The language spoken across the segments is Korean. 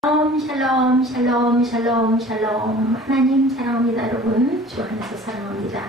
샬롬, 샬롬, 샬롬, 샬롬. 하나님 사랑합니다, 여러분. 주 안에서 사랑합니다.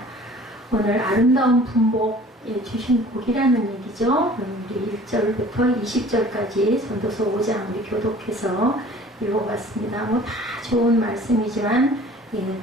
오늘 아름다운 분복에 주신 복이라는 얘기죠. 우리 1절부터 20절까지 전도서 5장 우리 교독해서 읽어봤습니다. 다 좋은 말씀이지만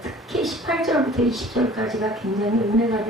특히 18절부터 20절까지가 굉장히 은혜가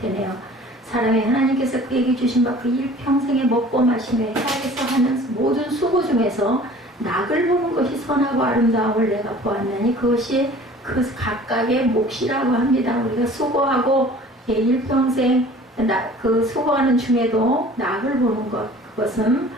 되네요. 사람이 하나님께서 그에게 주신 바 그 일평생에 먹고 마시며 해악에서 하는 모든 수고 중에서 낙을 보는 것이 선하고 아름다움을 내가 보았나니 그것이 그 각각의 몫이라고 합니다. 우리가 수고하고 일평생 그 수고하는 중에도 낙을 보는 것, 그것은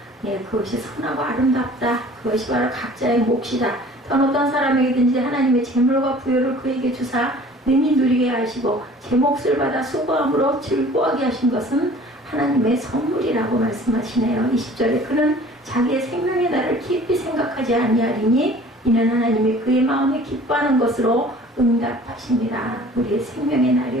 그것이 선하고 아름답다. 그것이 바로 각자의 몫이다. 어떤 사람에게든지 하나님의 재물과 부여를 그에게 주사 능히 누리게 하시고 제 몫을 받아 수고함으로 즐거워하게 하신 것은 하나님의 선물이라고 말씀하시네요. 20절에 그는 자기의 생명의 날을 깊이 생각하지 아니하리니 이는 하나님이 그의 마음에 기뻐하는 것으로 응답하십니다. 우리의 생명의 날이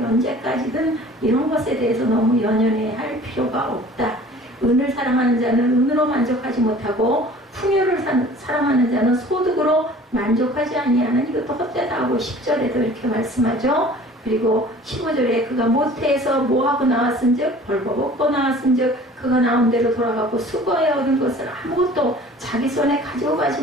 언제까지든 이런 것에 대해서 너무 연연해 필요가 없다. 은을 사랑하는 자는 은으로 만족하지 못하고 풍요를 사랑하는 자는 소득으로 만족하지 아니하는 이것도 헛되다 하고 10절에도 이렇게 말씀하죠. 그리고 15절에 그가 모태에서 뭐하고 나왔은즉 벌거벗고 나왔은즉 그가 나온 대로 돌아가고 수고하여 얻은 것을 아무것도 자기 손에 가지고 가지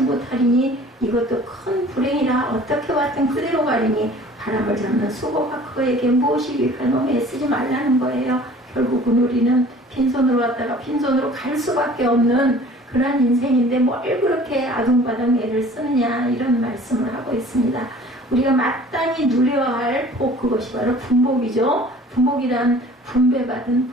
못하리니 이것도 큰 불행이라 어떻게 왔든 그대로 가리니 바람을 잡는 수고가 그에게 무엇이 유익하노 애쓰지 말라는 거예요. 결국은 우리는 빈손으로 왔다가 빈손으로 갈 수밖에 없는 그런 인생인데 뭘 그렇게 아둥바둥 애를 쓰느냐 이런 말씀을 하고 있습니다. 우리가 마땅히 누려야 할 복, 그것이 바로 분복이죠. 분복이란 분배받은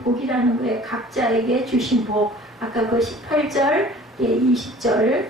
복이라는 거에 각자에게 주신 복. 아까 그 18절, 20절,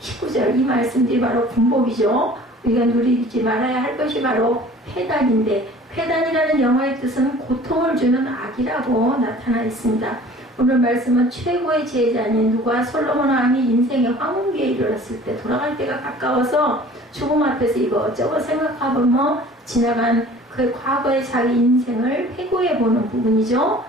19절 이 말씀들이 바로 분복이죠. 우리가 누리지 말아야 할 것이 바로 폐단인데 폐단이라는 영어의 뜻은 고통을 주는 악이라고 나타나 있습니다. 오늘 말씀은 최고의 제자인 누가 솔로몬 왕이 인생의 황혼기에 이르렀을 때 돌아갈 때가 가까워서 죽음 앞에서 이것저것 생각하며 지나간 그 과거의 자기 인생을 회고해 보는 부분이죠.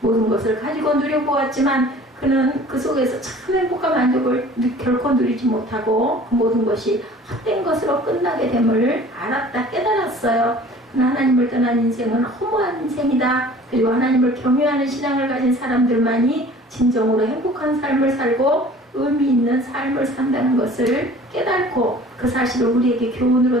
모든 것을 가지고 누려보았지만 그는 그 속에서 참 행복과 만족을 결코 누리지 못하고 그 모든 것이 헛된 것으로 끝나게 됨을 알았다, 깨달았어요. 하나님을 떠난 인생은 허무한 인생이다. 그리고 하나님을 경외하는 신앙을 가진 사람들만이 진정으로 행복한 삶을 살고 의미 있는 삶을 산다는 것을 깨닫고 그 사실을 우리에게 교훈으로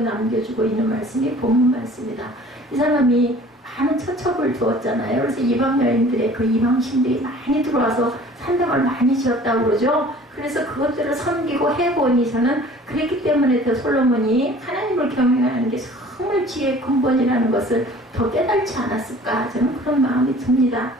남겨주고 있는 말씀이 본문 말씀이다. 이 사람이 많은 처첩을 두었잖아요. 그래서 이방 여인들의 그 이방신들이 많이 들어와서 산당을 많이 지었다고 그러죠. 그래서 그것들을 섬기고 해보니 저는 그랬기 때문에 더 솔로몬이 하나님을 경외하는 게 정말 지혜의 근본이라는 것을 더 깨닫지 않았을까, 저는 그런 마음이 듭니다.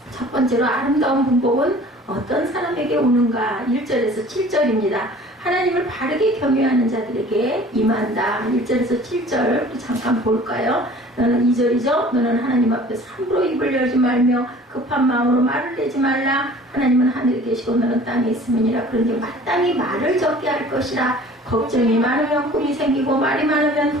첫 번째로 아름다운 분복은 어떤 사람에게 오는가. 1절에서 7절입니다. 하나님을 바르게 경외하는 자들에게 임한다. 1절에서 7절 잠깐 볼까요? 너는 2절이죠. 너는 하나님 앞에서 함부로 입을 열지 말며 급한 마음으로 말을 내지 말라. 하나님은 하늘에 계시고 너는 땅에 있음이니라. 그런데 마땅히 말을 적게 할 것이라. 걱정이 많으면 꿈이 생기고 말이 많으면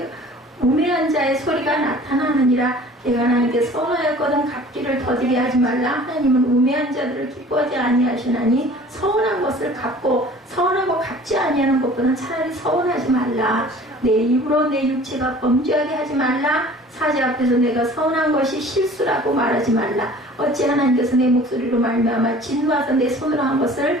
우매한 자의 소리가 나타나느니라. 내가 하나님께 서운하였거든 갚기를 더디게 하지 말라. 하나님은 우매한 자들을 기뻐하지 아니하시나니 서운한 것을 갚고 서운하고 갚지 아니하는 것보다는 차라리 서운하지 말라. 내 입으로 내 육체가 범죄하게 하지 말라. 사제 앞에서 내가 서운한 것이 실수라고 말하지 말라. 어찌 하나님께서 내 목소리로 말미암아 진노하사 내 손으로 한 것을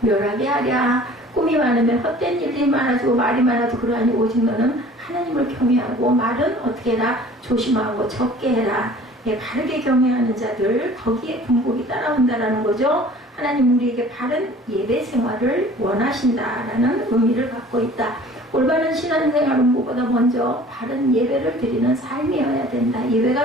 멸하게 하랴. 꿈이 많으면 헛된 일이 많아지고 말이 많아도 그러하니 오직 너는 하나님을 경외하고 말은 어떻게 해라? 조심하고 적게 해라. 바르게 경외하는 자들 거기에 분복이 따라온다라는 거죠. 하나님 우리에게 바른 예배 생활을 원하신다라는 의미를 갖고 있다. 올바른 신앙생활은 무엇보다 먼저 바른 예배를 드리는 삶이어야 된다. 예배가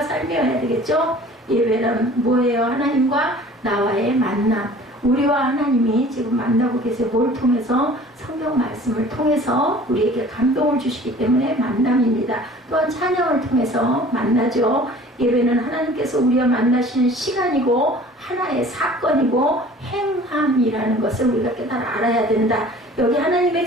삶이어야 되겠죠. 예배는 뭐예요? 하나님과 나와의 만남. 우리와 하나님이 지금 만나고 계세요. 뭘 통해서? 성경 말씀을 통해서 우리에게 감동을 주시기 때문에 만남입니다. 또한 찬양을 통해서 만나죠. 예배는 하나님께서 우리와 만나시는 시간이고 하나의 사건이고 행함이라는 것을 우리가 깨달아 알아야 된다. 여기 하나님의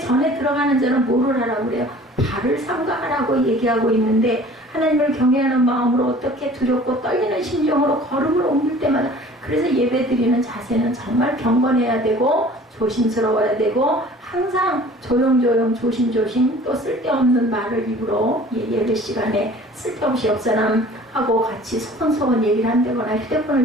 전에 들어가는 자는 뭐를 하라고 그래요? 발을 삼가하라고 얘기하고 있는데 하나님을 경외하는 마음으로 어떻게 두렵고 떨리는 심정으로 걸음을 옮길 때마다 그래서 예배드리는 자세는 정말 경건해야 되고 조심스러워야 되고 항상 조용조용 조심조심 또 쓸데없는 말을 입으로 예배 시간에 쓸데없이 옆사람하고 같이 소곤소곤 얘기를 한다거나 휴대폰을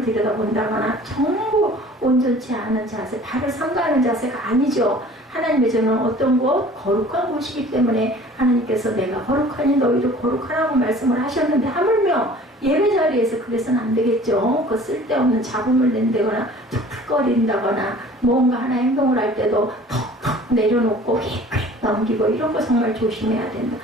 들여다본다거나 전부 온전치 않은 자세, 발을 삼가하는 자세가 아니죠. 하나님의 저는 어떤 곳? 거룩한 곳이기 때문에 하나님께서 내가 거룩하니 너희도 거룩하라고 말씀을 하셨는데 하물며 예배 자리에서 그래서는 안 되겠죠. 그 쓸데없는 잡음을 낸다거나 툭툭거린다거나 뭔가 하나 행동을 할 때도 턱턱 내려놓고 휙휙 넘기고 이런 거 정말 조심해야 된다.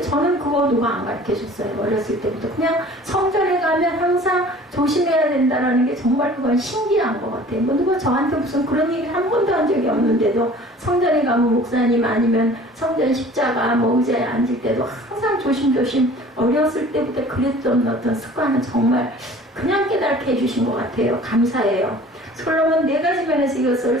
저는 그거 누가 안 가르쳐줬어요. 어렸을 때부터. 그냥 성전에 가면 항상 조심해야 된다는 게 정말 그건 신기한 것 같아요. 뭐 누가 저한테 무슨 그런 얘기를 한 번도 한 적이 없는데도 성전에 가면 목사님 아니면 성전 십자가 뭐 의자에 앉을 때도 항상 조심조심 어렸을 때부터 그랬던 어떤 습관은 정말 그냥 깨닫게 해주신 것 같아요. 감사해요. 솔로몬 네 가지 면에서 이것을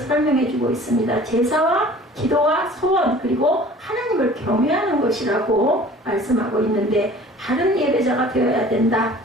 설명해주고 있습니다. 제사와 기도와 소원 그리고 하나님을 경외하는 것이라고 말씀하고 있는데 바른 예배자가 되어야 된다.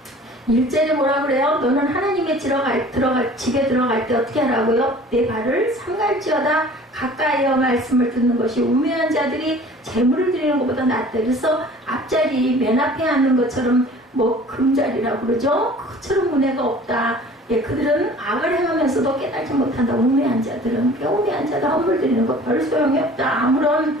1절에 뭐라 그래요? 너는 하나님의 집에 들어갈 때 어떻게 하라고요? 내 발을 삼갈지어다. 가까이어 말씀을 듣는 것이 우매한 자들이 재물을 드리는 것보다 낫다. 그래서 앞자리 맨 앞에 앉는 것처럼 뭐 금자리라고 그러죠? 그처럼 은혜가 없다. 예, 그들은 악을 행하면서도 깨닫지 못한다. 우매한 자들은 우매한 자들 헌물 드리는 거 별 소용이 없다. 아무런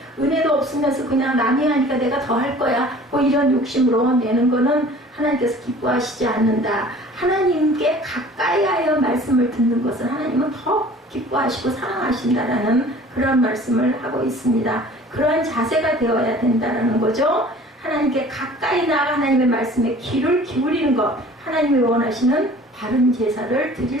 은혜도 없으면서 그냥 남이 하니까 내가 더 할 거야. 뭐 이런 욕심으로 내는 거는 하나님께서 기뻐하시지 않는다. 하나님께 가까이 하여 말씀을 듣는 것은 하나님은 더 기뻐하시고 사랑하신다라는 그런 말씀을 하고 있습니다. 그러한 자세가 되어야 된다라는 거죠. 하나님께 가까이 나가 하나님의 말씀에 귀를 기울이는 것, 하나님이 원하시는 바른 제사를 드릴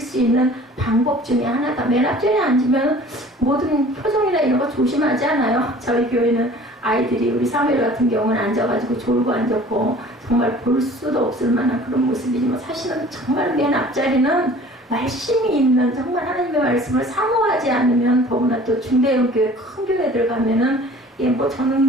수 있는 방법 중에 하나다. 맨 앞자리에 앉으면 모든 표정이나 이런 거 조심하지 않아요? 저희 교회는 아이들이 우리 사무엘 같은 경우는 앉아가지고 졸고 앉았고 정말 볼 수도 없을 만한 그런 모습이지만 사실은 정말 맨 앞자리는 말씀이 있는 정말 하나님의 말씀을 사모하지 않으면 더구나 또 중대형 교회 큰 교회들 가면은 예, 뭐 저는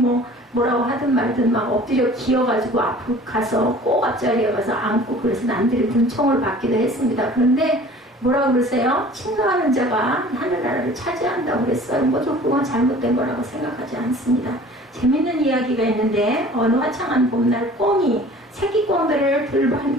뭐라고 하든 말든 막 엎드려 기어가지고 앞으로 가서 꼭 앞자리에 가서 앉고 그래서 남들이 분총을 받기도 했습니다. 그런데 뭐라고 그러세요? 침노하는 자가 하늘나라를 차지한다고 그랬어요. 저 그건 잘못된 거라고 생각하지 않습니다. 재밌는 이야기가 있는데 어느 화창한 봄날 꽁이 새끼꽁들을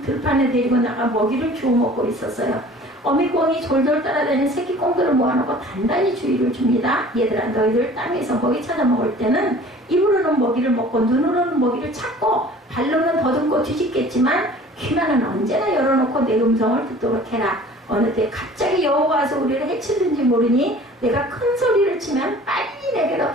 들판에 데리고 나가 먹이를 주워 먹고 있었어요. 어미꽁이 졸졸 따라다니는 새끼꽁들을 모아놓고 단단히 주의를 줍니다. 얘들아, 너희들 땅에서 먹이 찾아 먹을 때는 입으로는 먹이를 먹고 눈으로는 먹이를 찾고 발로는 더듬고 뒤집겠지만 귀만은 언제나 열어놓고 내 음성을 듣도록 해라. 어느 때 갑자기 여호와가 와서 우리를 해치는지 모르니 내가 큰 소리를 치면 빨리 내게로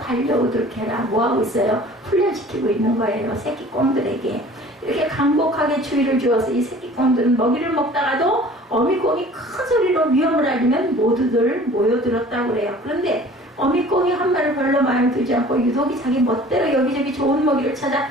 달려오도록 해라. 뭐하고 있어요? 훈련시키고 있는 거예요. 새끼꽁들에게. 이렇게 간곡하게 주의를 주어서 이 새끼꽁들은 먹이를 먹다가도 어미꽁이 큰 소리로 위험을 알리면 모두들 모여들었다고 그래요. 그런데 어미꽁이 한 마리 별로 마음에 들지 않고 유독이 자기 멋대로 여기저기 좋은 먹이를 찾아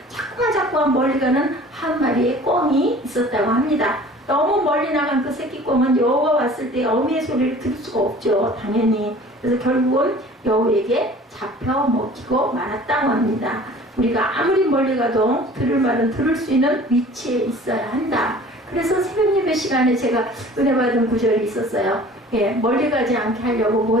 자꾸만 멀리 가는 한 마리의 꽁이 있었다고 합니다. 너무 멀리 나간 그 새끼꽁은 여우가 왔을 때 어미의 소리를 들을 수가 없죠. 당연히. 그래서 결국은 여우에게 잡혀 먹히고 말았다고 합니다. 우리가 아무리 멀리 가도 들을 말은 들을 수 있는 위치에 있어야 한다. 그래서 새벽 예배 시간에 제가 은혜 받은 구절이 있었어요. 예, 멀리 가지 않게 하려고 뭐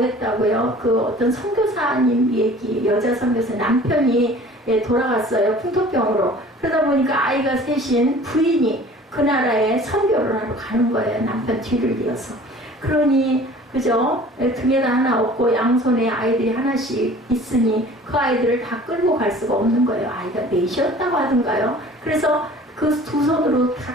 했다고요? 그 어떤 선교사님 얘기, 여자 선교사 남편이 예, 돌아갔어요. 풍토병으로. 그러다 보니까 아이가 셋인 부인이 그 나라에 선교를 하러 가는 거예요. 남편 뒤를 이어서. 그러니 그죠? 등에다 하나 없고 양손에 아이들이 하나씩 있으니 그 아이들을 다 끌고 갈 수가 없는 거예요. 아이가 넷이었다고 하던가요? 그래서 그 두 손으로 다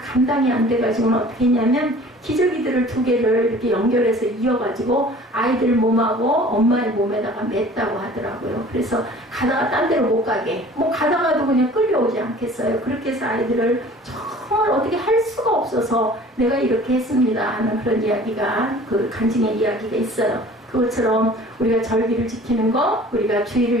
감당이 안 돼가지고는 어떻게 했냐면 기저귀들을 두 개를 이렇게 연결해서 이어가지고 아이들 몸하고 엄마의 몸에다가 맸다고 하더라고요. 그래서 가다가 딴 데로 못 가게. 뭐 가다가도 그냥 끌려오지 않겠어요. 그렇게 해서 아이들을 정말 어떻게 할 수가 없어서 내가 이렇게 했습니다 하는 그런 이야기가 그 간증의 이야기가 있어요. 그것처럼 우리가 절기를 지키는 거, 우리가 주의를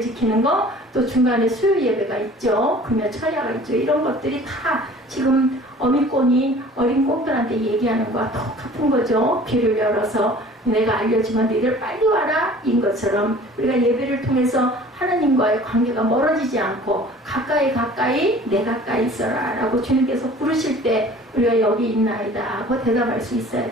지키는 거, 또 중간에 수요 예배가 있죠. 금요 철야가 있죠. 이런 것들이 다 지금 어미꽁이 어린 꽁들한테 얘기하는 거와 똑같은 거죠. 귀를 열어서 내가 알려주면 너희들 빨리 와라 인 것처럼 우리가 예배를 통해서 하나님과의 관계가 멀어지지 않고 가까이 내 가까이 있어라 라고 주님께서 부르실 때 우리가 여기 있나이다 하고 대답할 수 있어야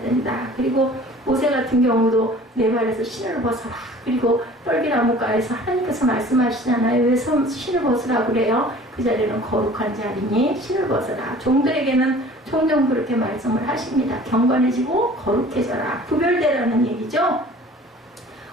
된다. 그리고 모세 같은 경우도 내 발에서 신을 벗어라. 그리고 뻘기나무가에서 하나님께서 말씀하시잖아요. 왜 신을 벗으라 그래요? 그 자리는 거룩한 자리니 신을 벗어라. 종들에게는 종종 그렇게 말씀을 하십니다. 경건해지고 거룩해져라. 구별되라는 얘기죠.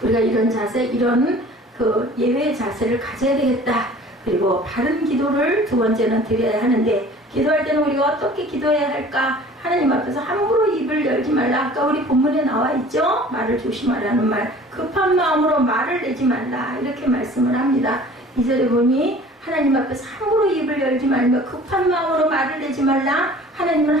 우리가 이런 자세, 이런 그 예외의 자세를 가져야 되겠다. 그리고 바른 기도를 두 번째는 드려야 하는데, 기도할 때는 우리가 어떻게 기도해야 할까? 하나님 앞에서 함부로 입을 열지 말라. 아까 우리 본문에 나와 있죠? 말을 조심하라는 말. 급한 마음으로 말을 내지 말라. 이렇게 말씀을 합니다. 2절에 보니 하나님 앞에서 함부로 입을 열지 말며 급한 마음으로 말을 내지 말라. 하나님은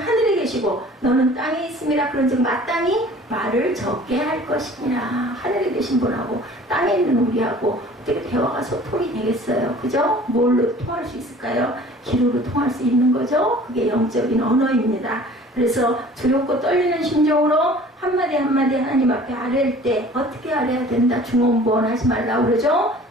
하늘에 계시고 너는 땅에 있음이라. 그런즉 마땅히 말을 적게 할 것이니라. 하늘에 계신 분하고 땅에 있는 우리하고 어떻게 대화가 소통이 되겠어요? 그죠? 뭘로 통할 수 있을까요? 기도로 통할 수 있는 거죠? 그게 영적인 언어입니다. 그래서 두렵고 떨리는 심정으로 한마디 한마디 하나님 앞에 아뢰일 때 어떻게 아뢰야 된다? 중언부언하지 말라고 그러죠?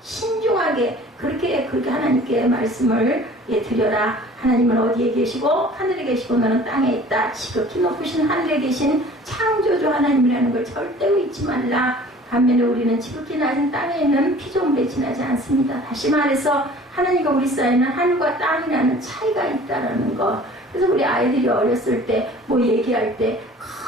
신중하게 그렇게 하나님께 말씀을 드려라. 하나님은 어디에 계시고 하늘에 계시고 너는 땅에 있다. 지극히 높으신 하늘에 계신 창조주 하나님이라는 걸 절대로 잊지 말라. 반면에 우리는 지극히 낮은 땅에 있는 피조물에 지나지 않습니다. 다시 말해서 하나님과 우리 사이는 하늘과 땅이라는 차이가 있다라는 거. 그래서 우리 아이들이 어렸을 때 뭐 얘기할 때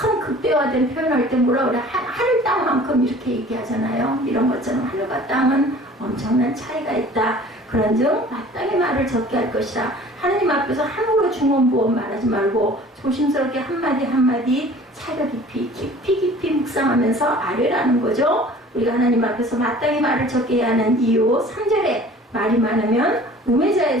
큰 극대화된 표현할 때 뭐라 그래? 하늘 땅만큼 이렇게 얘기하잖아요. 이런 것처럼 하늘과 땅은 엄청난 차이가 있다. 그런즉 마땅히 말을 적게 할 것이라. 하나님 앞에서 함부로 중언부언 말하지 말고 조심스럽게 한마디 한마디 사려 깊이 묵상하면서 아뢰라는 거죠. 우리가 하나님 앞에서 마땅히 말을 적게 해야 하는 이유 3절에 말이 많으면 우매자의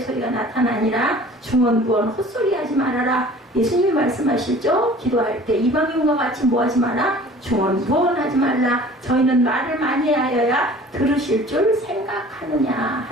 소리가 나타나니라. 중언부언 헛소리 하지 말아라. 예수님이 말씀하시죠. 기도할 때 이방인과 같이 뭐하지 마라? 중언부언 하지 말라. 저희는 말을 많이 하여야 들으실 줄 생각하느니라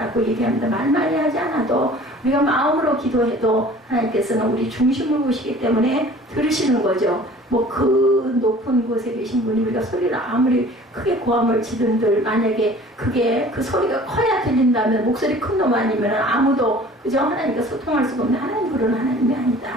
라고 얘기합니다. 말 많이 하지 않아도 우리가 마음으로 기도해도 하나님께서는 우리 중심을 보시기 때문에 들으시는 거죠. 뭐 그 높은 곳에 계신 분이 우리가 소리를 아무리 크게 고함을 지른들 만약에 그게 그 소리가 커야 들린다면 목소리 큰 놈 아니면 아무도 그죠? 하나님과 소통할 수가 없는 하나님 그런 하나님이 아니다.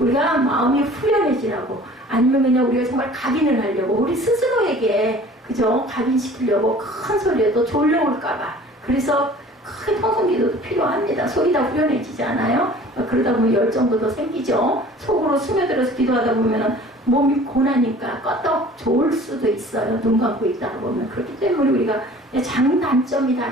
우리가 마음이 후련해지라고 아니면 그냥 우리가 정말 각인을 하려고 우리 스스로에게 그죠? 각인시키려고 큰 소리에도 졸려올까봐 그래서 큰 통성기도도 필요합니다. 속이 다 후련해지지 않아요? 그러다 보면 열정도 더 생기죠. 속으로 스며들어서 기도하다 보면 몸이 고나니까 껐떡 좋을 수도 있어요. 눈 감고 있다가 보면. 그렇기 때문에 우리가 장단점이 다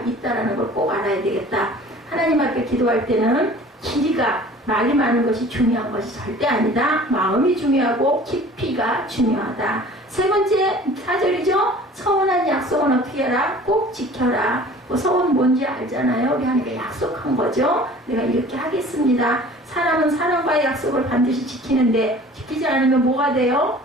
있다는 걸 꼭 알아야 되겠다. 하나님 앞에 기도할 때는 길이가 말이 많은 것이 중요한 것이 절대 아니다. 마음이 중요하고 깊이가 중요하다. 세 번째 4절이죠. 서원한 약속은 어떻게 해라? 꼭 지켜라. 뭐 서원 뭔지 알잖아요. 우리 하나님께 약속한 거죠. 내가 이렇게 하겠습니다. 사람은 사람과의 약속을 반드시 지키는데 지키지 않으면 뭐가 돼요?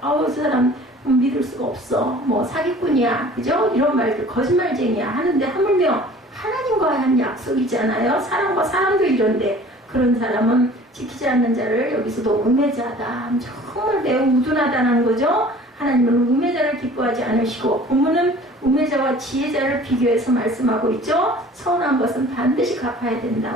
아우 그 사람 믿을 수가 없어. 뭐 사기꾼이야. 그죠? 이런 말들 거짓말쟁이야 하는데 하물며 하나님과의 한 약속이잖아요. 사람과 사람도 이런데 그런 사람은 지키지 않는 자를 여기서도 우매자다. 정말 매우 우둔하다는 거죠. 하나님은 우매자를 기뻐하지 않으시고 본문은 우매자와 지혜자를 비교해서 말씀하고 있죠. 서운한 것은 반드시 갚아야 된다.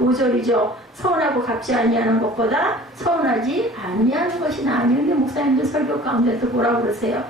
5절이죠. 서운하고 갚지 아니하는 것보다 서운하지 아니하는 것이 나으니. 근데 목사님들 설교 가운데도 뭐라고 그러세요?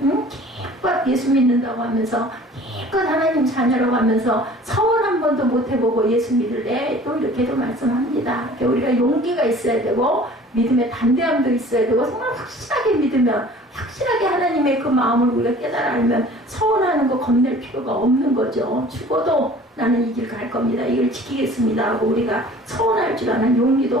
기껏 예수 믿는다고 하면서 기껏 하나님 자녀라고 하면서 서원 한 번도 못 해보고 예수 믿을래? 또 이렇게도 말씀합니다. 우리가 용기가 있어야 되고 믿음의 담대함도 있어야 되고 정말 확실하게 믿으면 확실하게 하나님의 그 마음을 우리가 깨달아 알면 서운하는 거 겁낼 필요가 없는 거죠. 죽어도 나는 이 길 갈 겁니다. 이걸 지키겠습니다 하고 우리가 서운할 줄 아는 용기도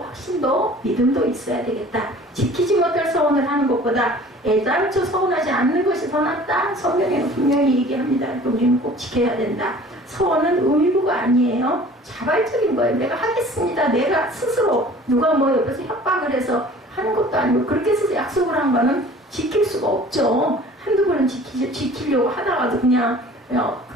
확신도 믿음도 있어야 되겠다. 지키지 못할 서운을 하는 것보다 애당초 서운하지 않는 것이 더 낫다. 성경에는 분명히 얘기합니다. 우리는 꼭 지켜야 된다. 서원은 의무가 아니에요. 자발적인 거예요. 내가 하겠습니다. 내가 스스로 누가 뭐 옆에서 협박을 해서 하는 것도 아니고 그렇게 해서 약속을 한 거는 지킬 수가 없죠. 한두 번은 지키려고 하다가도 그냥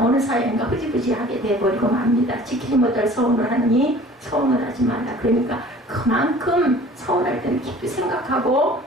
어느 사이인가 흐지부지하게 돼버리고 맙니다. 지키지 못할 서운을 하니 서운을 하지 말라. 그러니까 그만큼 서운할 때는 깊이 생각하고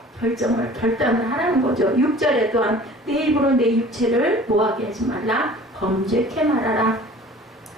결단을 하라는 거죠. 6절에 또한 내 입으로 내 육체를 노하게 하지 말라. 범죄케 말하라.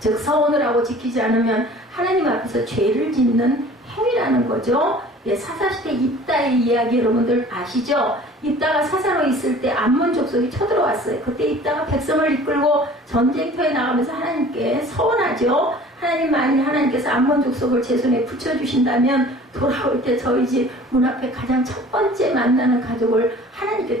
즉 서원을 하고 지키지 않으면 하나님 앞에서 죄를 짓는 행위라는 거죠. 예, 사사시대 입다의 이야기 여러분들 아시죠? 입다가 사사로 있을 때 암몬 족속이 쳐들어왔어요. 그때 입다가 백성을 이끌고 전쟁터에 나가면서 하나님께 서원하죠. 하나님, 만일 하나님께서 암몬 족속을 제 손에 붙여주신다면 돌아올 때 저희 집 문 앞에 가장 첫 번째 만나는 가족을 하나님께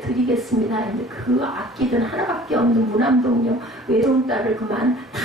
드리겠습니다. 근데 그 아끼던 하나밖에 없는 무남동녀 외로운 딸을 그만 다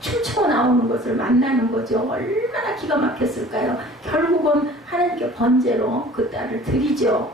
춤추고 나오는 것을 만나는 거죠. 얼마나 기가 막혔을까요? 결국은 하나님께 번제로 그 딸을 드리죠.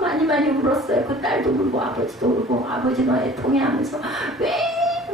많이 울었어요. 그 딸도 울고 아버지도 울고, 아버지도 애통해하면서 왜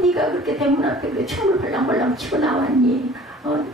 네가 그렇게 대문 앞에 그래 춤을 벌렁벌렁 추고 나왔니?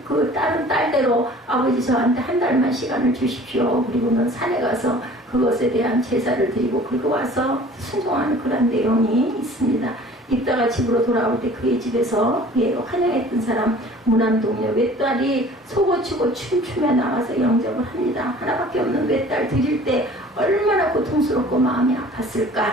그 딸은 딸대로 아버지 저한테 한 달만 시간을 주십시오. 그리고는 산에 가서 그것에 대한 제사를 드리고 그리고 와서 순종하는 그런 내용이 있습니다. 입다가 집으로 돌아올 때 그의 집에서 환영했던 사람 무남동녀 외딸이 속옷치고 춤추며 나와서 영접을 합니다. 하나밖에 없는 외딸 드릴 때 얼마나 고통스럽고 마음이 아팠을까.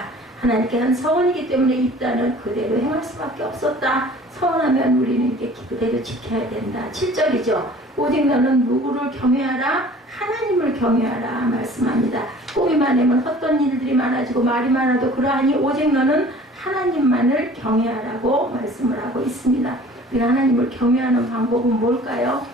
하나님께 한 서원이기 때문에 입다는 그대로 행할 수밖에 없었다. 서원하면 우리는 이렇게 그대로 지켜야 된다. 7절이죠. 오직 너는 누구를 경외하라? 하나님을 경외하라 말씀합니다. 꿈이 많으면 헛된 일들이 많아지고 말이 많아도 그러하니 오직 너는 하나님만을 경외하라고 말씀을 하고 있습니다. 우리가 하나님을 경외하는 방법은 뭘까요?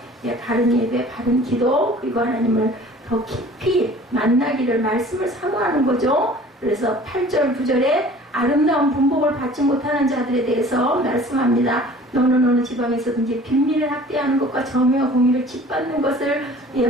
바른 예배, 바른 기도, 그리고 하나님을 더 깊이 만나기를 말씀을 사모하는 거죠. 그래서 8절, 9절에 아름다운 분복을 받지 못하는 자들에 대해서 말씀합니다. 너는 어느 지방에서든지 빈민을 학대하는 것과 정의와 공의를 짓밟는 것을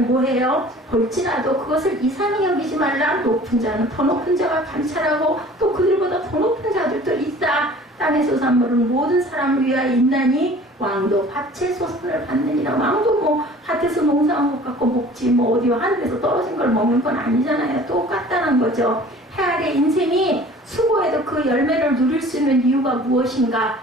뭐해요? 볼지라도 그것을 이상히 여기지 말라. 높은 자는 더 높은 자가 감찰하고 또 그들보다 더 높은 자들도 있다. 땅의 소산물은 모든 사람을 위하여 있나니 왕도 밭의 소산을 받느니라. 왕도 뭐 밭에서 농사한 것 같고 먹지 뭐 어디 하늘에서 떨어진 걸 먹는 건 아니잖아요. 똑같다는 거죠. 해 아래 인생이 수고해도 그 열매를 누릴 수 있는 이유가 무엇인가?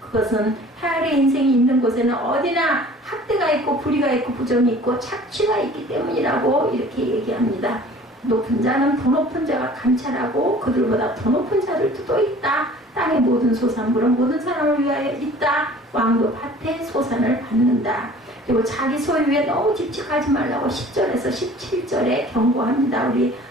그것은 해 아래 인생이 있는 곳에는 어디나 학대가 있고 불의가 있고 부정이 있고 착취가 있기 때문이라고 이렇게 얘기합니다. 높은 자는 더 높은 자가 감찰하고 그들보다 더 높은 자들도 또 있다. 땅의 모든 소산물은 모든 사람을 위하여 있다. 왕도 밭의 소산을 받는다. 그리고 자기 소유에 너무 집착하지 말라고 10절에서 17절에 경고합니다. 우리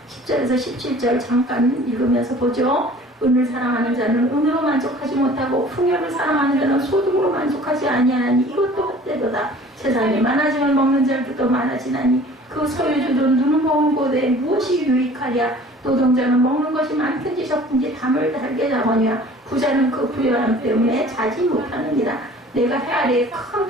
10절에서 17절 잠깐 읽으면서 보죠. 은을 사랑하는 자는 은으로 만족하지 못하고 풍요를 사랑하는 자는 소득으로 만족하지 아니하니 이것도 헛되도다. 세상에 많아지면 먹는 자들도 더 많아지나니 그 소유주들은 눈을 모은 곳에 무엇이 유익하랴. 노동자는 먹는 것이 많든지 적든지 담을 달게 잡으냐. 부자는 그 부유함 때문에 자지 못하느니라. 내가 해 아래에 큰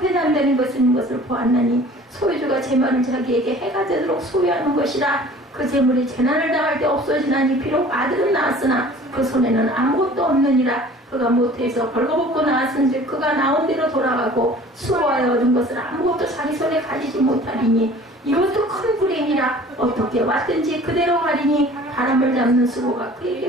폐단되는 것을 있는 것을 보았나니 소유주가 재물을 자기에게 해가 되도록 소유하는 것이라. 그 재물이 재난을 당할 때 없어지나니 비록 아들은 낳았으나 그 손에는 아무것도 없느니라. 그가 모태에서 벌거벗고 나왔은즉 그가 나온 대로 돌아가고 수고하여 얻은 것을 아무것도 자기 손에 가지지 못하리니 이것도 큰 불행이라. 어떻게 왔든지 그대로 가리니 바람을 잡는 수고가 그에게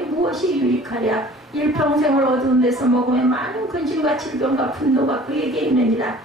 무엇이 유익하랴. 일평생을 어두운 데서 먹으면 많은 근심과 질병과 분노가 그에게 있느니라.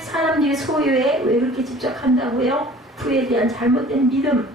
사람들이 소유에 왜 그렇게 집착한다고요? 부에 대한 잘못된 믿음을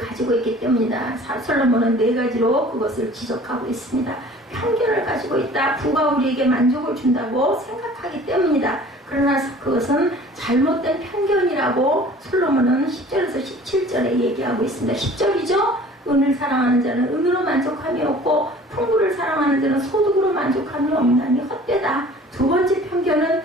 가지고 있기 때문이다. 솔로몬은 4가지로 그것을 지적하고 있습니다. 편견을 가지고 있다. 부가 우리에게 만족을 준다고 생각하기 때문이다. 그러나 그것은 잘못된 편견이라고 솔로몬은 10절에서 17절에 얘기하고 있습니다. 10절이죠. 은을 사랑하는 자는 은으로 만족함이 없고 풍부를 사랑하는 자는 소득으로 만족함이 없나니 헛되다. 두 번째 편견은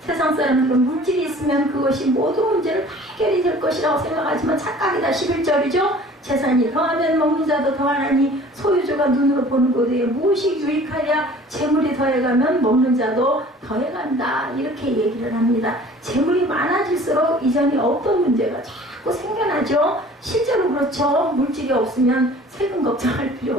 세상 사람들은 물질이 있으면 그것이 모든 문제를 다 해결이 될 것이라고 생각하지만 착각이다. 11절이죠. 재산이 더하면 먹는 자도 더하나니 소유주가 눈으로 보는 곳에 무엇이 유익하랴. 재물이 더해가면 먹는 자도 더해간다. 이렇게 얘기를 합니다. 재물이 많아질수록 이전에 없던 문제가 자꾸 생겨나죠. 실제로 그렇죠. 물질이 없으면 세금 걱정할 필요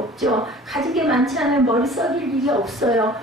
없죠. 가진 게 많지 않으면 머리 썩일 일이 없어요.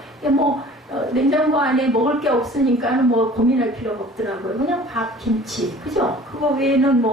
냉장고 안에 먹을 게 없으니까 뭐 고민할 필요가 없더라고요. 그냥 밥, 김치, 그죠? 그거 외에는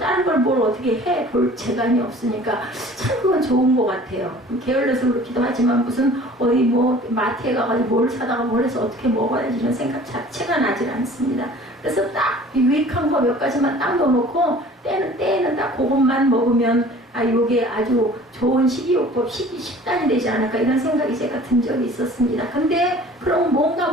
다른 걸 뭘 어떻게 해 볼 재간이 없으니까 참 그건 좋은 것 같아요. 게을러서 그렇기도 하지만 무슨 어디 마트에 가가지고 뭘 사다가 뭘 해서 어떻게 먹어야지 이런 생각 자체가 나질 않습니다. 그래서 딱 유익한 거 몇 가지만 딱 넣어놓고 때는 딱 그것만 먹으면 요게 아주 좋은 식이요법, 식단이 되지 않을까 이런 생각이 제가 든 적이 있었습니다. 근데 그럼 뭔가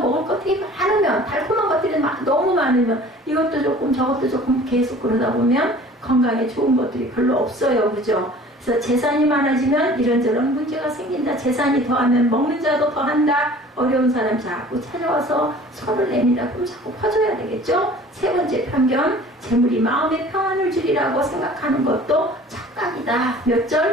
먹을 것들이 많으면, 달콤한 것들이 너무 많으면 이것도 조금 저것도 조금 계속 그러다 보면 건강에 좋은 것들이 별로 없어요. 그죠? 그래서 재산이 많아지면 이런저런 문제가 생긴다. 재산이 더하면 먹는 자도 더한다. 어려운 사람 자꾸 찾아와서 손을 내민다. 그럼 자꾸 퍼줘야 되겠죠? 세 번째 편견, 재물이 마음의 평안을 주리라고 생각하는 것도 착각이다. 몇 절?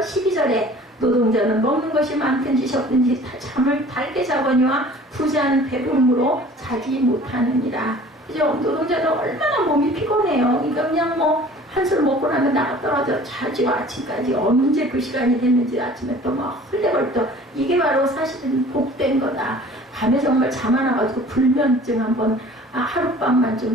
12절에 노동자는 먹는 것이 많든지 적든지 잠을 달게 자거니와 부자는 배부름으로 자지 못하느니라. 그죠? 노동자는 얼마나 몸이 피곤해요. 그러니까 그냥 뭐 한술 먹고 나면 나가 떨어져 자지요. 아침까지 언제 그 시간이 됐는지 아침에 또 막 헐레벌떡. 이게 바로 사실은 복된 거다. 밤에 정말 잠 안 와가지고 불면증 한번 하룻밤만 좀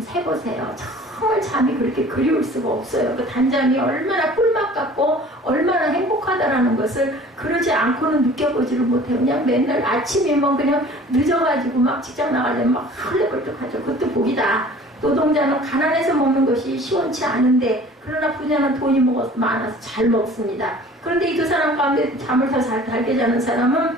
세보세요. 정말 잠이 그렇게 그리울 수가 없어요. 그 단잠이 얼마나 꿀맛 같고 얼마나 행복하다라는 것을 그러지 않고는 느껴보지를 못해요. 그냥 맨날 아침이면 그냥 늦어가지고 막 직장 나가려면 막 헐레벌떡 하죠. 그것도 복이다. 노동자는 가난해서 먹는 것이 시원치 않은데, 그러나 부자는 돈이 많아서 잘 먹습니다. 그런데 이 두 사람 가운데 잠을 더 잘 달게 자는 사람은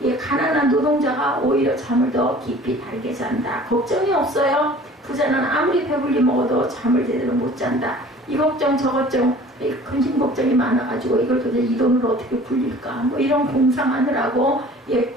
이 가난한 노동자가 오히려 잠을 더 깊이 달게 잔다. 걱정이 없어요. 부자는 아무리 배불리 먹어도 잠을 제대로 못 잔다. 이 걱정 저 걱정, 근심 걱정이 많아가지고 이걸 도대체 이 돈으로 어떻게 굴릴까, 뭐 이런 공상하느라고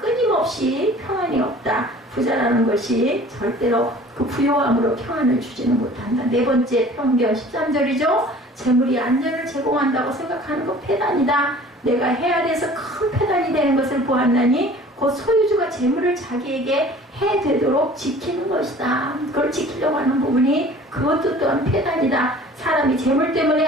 끊임없이 평안이 없다. 부자라는 것이 절대로 그 부요함으로 평안을 주지는 못한다. 네 번째 편견 13절이죠. 재물이 안전을 제공한다고 생각하는 것 폐단이다. 내가 해야 돼서 큰 폐단이 되는 것을 보았나니 곧 소유주가 재물을 자기에게 해되도록 지키는 것이다. 그걸 지키려고 하는 부분이 그것도 또한 폐단이다. 사람이 재물 때문에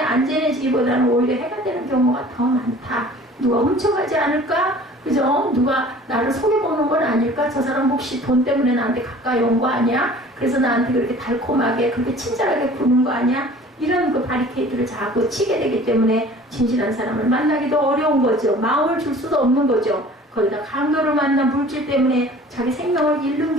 안전해지기보다는 오히려 해가 되는 경우가 더 많다. 누가 훔쳐가지 않을까? 그죠? 누가 나를 속여보는 건 아닐까? 저 사람 혹시 돈 때문에 나한테 가까이 온 거 아니야? 그래서 나한테 그렇게 달콤하게 그렇게 친절하게 구는 거 아니야? 이런 그 바리케이트를 자꾸 치게 되기 때문에 진실한 사람을 만나기도 어려운 거죠. 마음을 줄 수도 없는 거죠. 거기다 강도를 만난 물질 때문에 자기 생명을 잃는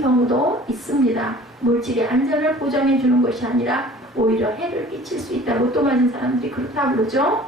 경우도 있습니다. 물질의 안전을 보장해 주는 것이 아니라 오히려 해를 끼칠 수 있다고 또 맞은 사람들이 그렇다고 그러죠.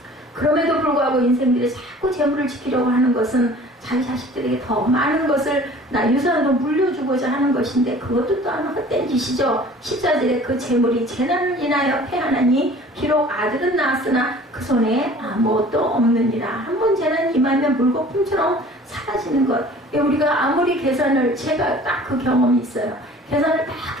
그럼에도 불구하고 인생들이 자꾸 재물을 지키려고 하는 것은 자기 자식들에게 더 많은 것을 유산으로 물려주고자 하는 것인데 그것도 또한 헛된 짓이죠. 14절에 그 재물이 재난을 인하여 패하나니 비록 아들은 낳았으나 그 손에 아무것도 없느니라. 한번 재난이 임하면 물거품처럼 사라지는 것. 우리가 아무리 계산을, 제가 딱 그 경험이 있어요. 계산을 딱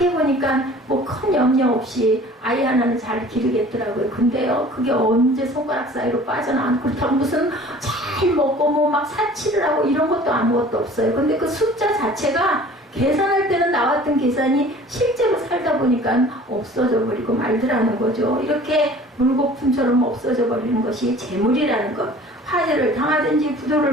해보니까 뭐 큰 염려 없이 아이 하나는 잘 기르겠더라고요. 근데요, 그게 언제 손가락 사이로 빠져나가는, 그렇다고 무슨 잘 먹고 뭐 막 사치를 하고 이런 것도 아무것도 없어요. 근데 그 숫자 자체가 계산할 때는 나왔던 계산이 실제로 살다 보니까 없어져 버리고 말더라는 거죠. 이렇게 물거품처럼 없어져 버리는 것이 재물이라는 것. 화재를 당하든지 부도를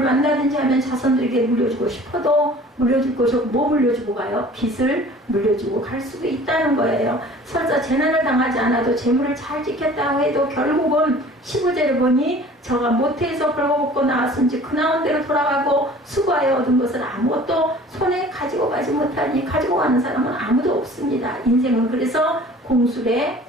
만나든지 하면 자손들에게 물려주고 싶어도 물려줄 것이 뭐 물려주고 가요? 빚을 물려주고 갈 수도 있다는 거예요. 설사 재난을 당하지 않아도 재물을 잘 지켰다고 해도 결국은 15절을 보니 저가 모태에서 벌거벗고 나왔은지 그 나온 대로 돌아가고 수고하여 얻은 것을 아무것도 손에 가지고 가지 못하니 가지고 가는 사람은 아무도 없습니다. 인생은 그래서 공술의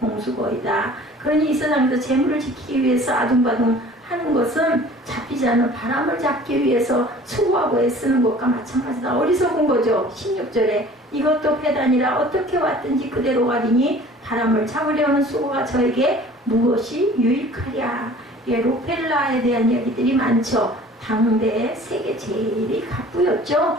공수거이다. 그러니 이 세상에서 재물을 지키기 위해서 아둥바둥 하는 것은 잡히지 않는 바람을 잡기 위해서 수고하고 애쓰는 것과 마찬가지다. 어리석은 거죠. 16절에 이것도 패단이라 어떻게 왔든지 그대로 가리니 바람을 잡으려는 수고가 저에게 무엇이 유익하랴. 로펠라에 대한 이야기들이 많죠. 당대 세계 제일이 갑부였죠.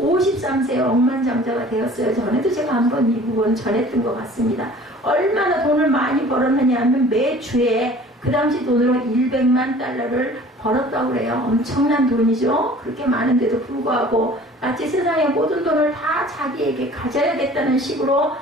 53세에 억만장자가 되었어요. 전에도 제가 한번 이 부분 전했던 것 같습니다. 얼마나 돈을 많이 벌었느냐 하면 매주에 그 당시 돈으로 100만 달러를 벌었다고 그래요. 엄청난 돈이죠. 그렇게 많은데도 불구하고 마치 세상의 모든 돈을 다 자기에게 가져야겠다는 식으로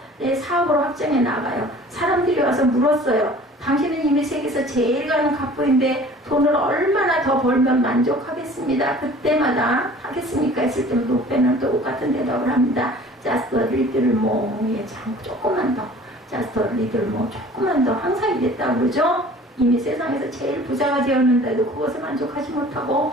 사업으로 확장해 나가요. 사람들이 와서 물었어요. 당신은 이미 세계에서 제일 가는 갑부인데 돈을 얼마나 더 벌면 만족하겠습니다. 그때마다 하겠습니까 했을 때 로페는 똑같은 대답을 합니다. Just a little more. 조금만 더. Just a little more. 조금만 더. 항상 이랬다고 그러죠. 이미 세상에서 제일 부자가 되었는데도 그것에 만족하지 못하고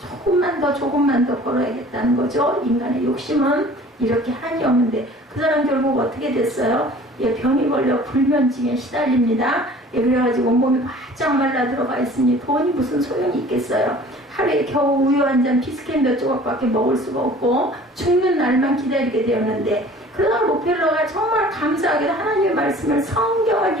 조금만 더 벌어야겠다는 거죠. 인간의 욕심은 이렇게 한이 없는데 그 사람 결국 어떻게 됐어요? 병이 걸려 불면증에 시달립니다. 예, 그래가지고 온몸이 바짝 말라 들어가 있으니 돈이 무슨 소용이 있겠어요. 하루에 겨우 우유 한 잔 비스켓 몇 조각밖에 먹을 수가 없고 죽는 날만 기다리게 되었는데, 그러다 로펠러가 정말 감사하게도 하나님의 말씀을, 성경을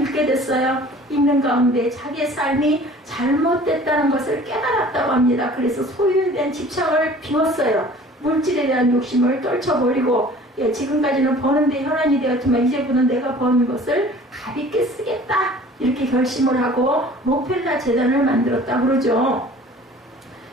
읽게 됐어요. 읽는 가운데 자기의 삶이 잘못됐다는 것을 깨달았다고 합니다. 그래서 소유에 대한 집착을 비웠어요. 물질에 대한 욕심을 떨쳐버리고, 예, 지금까지는 버는데 혈안이 되었지만 이제부터는 내가 버는 것을 가볍게 쓰겠다, 이렇게 결심을 하고 로펠라 재단을 만들었다 그러죠.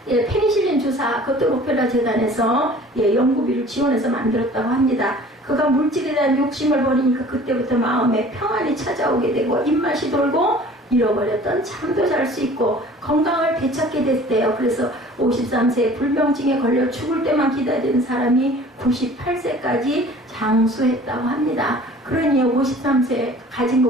예, 페니실린 주사, 그것도 로펠라 재단에서 예, 연구비를 지원해서 만들었다고 합니다. 그가 물질에 대한 욕심을 버리니까 그때부터 마음에 평안이 찾아오게 되고, 입맛이 돌고 잃어버렸던 잠도 잘 수 있고 건강을 되찾게 됐대요. 그래서 53세 불병증에 걸려 죽을 때만 기다리는 사람이 98세까지 장수했다고 합니다. 그러니 53세 가진 거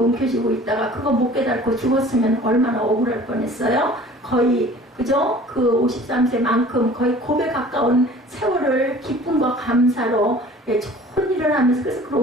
움켜쥐고 있다가 그거 못 깨닫고 죽었으면 얼마나 억울할 뻔했어요. 거의 그죠? 그 53세만큼 거의 고백 가까운 세월을 기쁨과 감사로 예, 좋은 일을 하면서, 그래서 그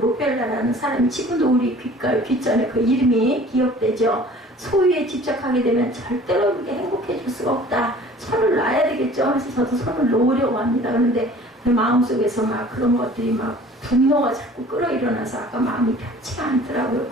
로펠라라는 사람이 지금도 우리 귓전에 그 이름이 기억되죠. 소유에 집착하게 되면 절대로 그렇게 행복해질 수가 없다. 손을 놔야 되겠죠. 그래서 저도 손을 놓으려고 합니다. 그런데 제 마음속에서 막 그런 것들이 막 분노가 자꾸 끌어일어나서 아까 마음이 편치가 않더라고요.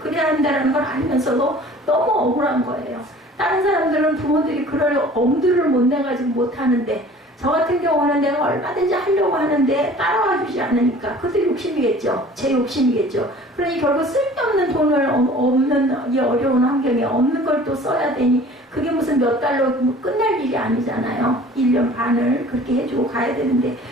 그래야 한다는 걸 알면서도 너무 억울한 거예요. 다른 사람들은 부모들이 그럴 엄두를 못 내가지고 못하는데, 저 같은 경우는 내가 얼마든지 하려고 하는데 따라와 주지 않으니까 그것도 욕심이겠죠. 제 욕심이겠죠. 그러니 결국 쓸데없는 돈을, 없는 이 어려운 환경에 없는 걸 또 써야 되니 그게 무슨 몇 달로 끝날 일이 아니잖아요. 1년 반을 그렇게 해주고 가야 되는데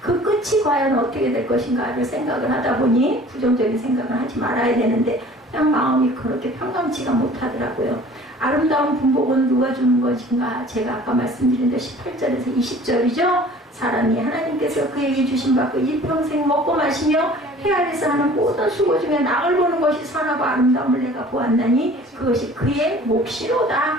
그 끝이 과연 어떻게 될 것인가를 생각을 하다 보니 부정적인 생각을 하지 말아야 되는데 그냥 마음이 그렇게 평감치가 못하더라고요. 아름다운 분복은 누가 주는 것인가? 제가 아까 말씀드린 데 18절에서 20절이죠. 사람이 하나님께서 그에게 주신 바 그 일평생 먹고 마시며 해 아래서 하는 모든 수고 중에 낙을 보는 것이 선하고 아름다움을 내가 보았나니 그것이 그의 몫이로다.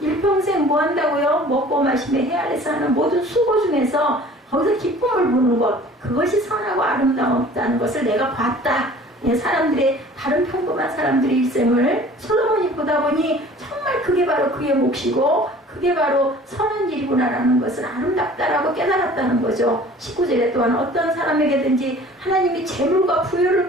일평생 뭐 한다고요? 먹고 마시며 해 아래서 하는 모든 수고 중에서 거기서 기쁨을 보는 것, 그것이 선하고 아름다웠다는 것을 내가 봤다. 예, 사람들의, 다른 평범한 사람들의 일생을 솔로몬이 보다 보니 정말 그게 바로 그의 몫이고 그게 바로 선한 일이구나라는 것을 아름답다라고 깨달았다는 거죠. 19절에 또한 어떤 사람에게든지 하나님이 재물과 부여를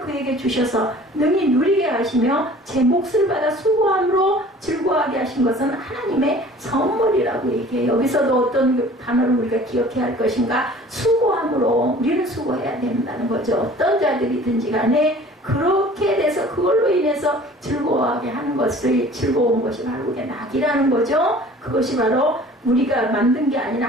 그에게 주셔서 능히 누리게 하시며 제 몫을 받아 수고함으로 즐거워하게 하신 것은 하나님의 선물이라고 얘기해요. 여기서도 어떤 단어를 우리가 기억해야 할 것인가? 수고함으로, 우리는 수고해야 된다는 거죠. 어떤 자들이든지 간에 그렇게 돼서 그걸로 인해서 즐거워하게 하는 것을, 즐거운 것이 바로 그게 낙이라는 거죠. 그것이 바로 우리가 만든 게 아니라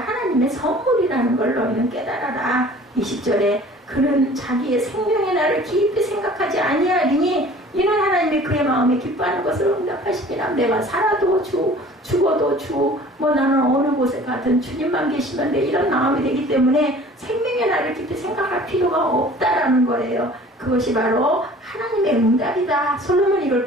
하나님의 선물이라는 걸 너희는 깨달아라. 20절에 그는 자기의 생명의 날을 깊이 생각하지 아니하리니 이는 하나님이 그의 마음에 기뻐하는 것을 응답하시니라. 내가 살아도 주, 죽어도 주, 뭐 나는 어느 곳에 가든 주님만 계시면 돼, 이런 마음이 되기 때문에 생명의 날을 깊이 생각할 필요가 없다라는 거예요. 그것이 바로 하나님의 응답이다. 솔로몬이 이걸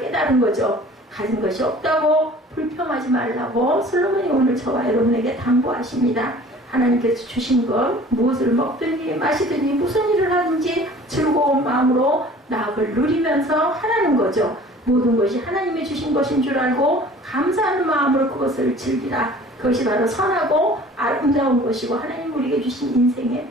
깨달은 거죠. 가진 것이 없다고 불평하지 말라고 솔로몬이 오늘 저와 여러분에게 당부하십니다. 하나님께서 주신 것, 무엇을 먹든지 마시든지 무슨 일을 하든지 즐거운 마음으로 낙을 누리면서 하라는 거죠. 모든 것이 하나님이 주신 것인 줄 알고 감사하는 마음으로 그것을 즐기라. 그것이 바로 선하고 아름다운 것이고 하나님 우리에게 주신 인생의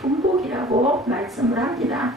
분복이라고 말씀을 합니다.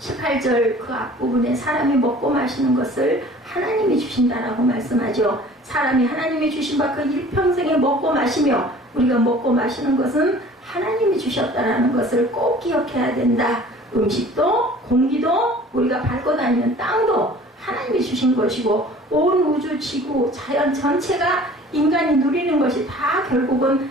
18절 그 앞부분에 사람이 먹고 마시는 것을 하나님이 주신다라고 말씀하죠. 사람이 하나님이 주신 바 그 일평생에 먹고 마시며, 우리가 먹고 마시는 것은 하나님이 주셨다라는 것을 꼭 기억해야 된다. 음식도 공기도 우리가 밟고 다니는 땅도 하나님이 주신 것이고 온 우주 지구 자연 전체가 인간이 누리는 것이 다 결국은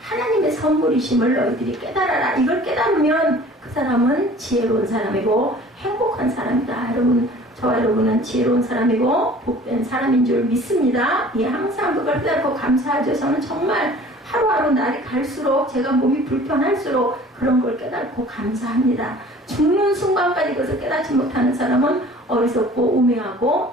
하나님의 선물이심을 너희들이 깨달아라. 이걸 깨달으면 그 사람은 지혜로운 사람이고 행복한 사람이다. 여러분, 저와 여러분은 지혜로운 사람이고 복된 사람인 줄 믿습니다. 예, 항상 그걸 깨닫고 감사하죠. 저는 정말 하루하루 날이 갈수록 제가 몸이 불편할수록 그런 걸 깨닫고 감사합니다. 죽는 순간까지 그것을 깨닫지 못하는 사람은 어리석고 우매하고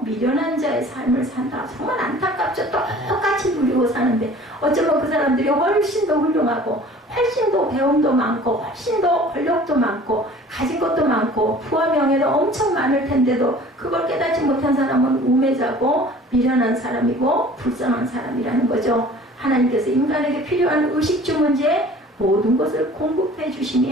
미련한 자의 삶을 산다. 정말 안타깝죠. 똑같이 누리고 사는데 어쩌면 그 사람들이 훨씬 더 훌륭하고 훨씬 더 배움도 많고 훨씬 더 권력도 많고 가진 것도 많고 부와 명예도 엄청 많을 텐데도 그걸 깨닫지 못한 사람은 우매자고 미련한 사람이고 불쌍한 사람이라는 거죠. 하나님께서 인간에게 필요한 의식주 문제 모든 것을 공급해 주심이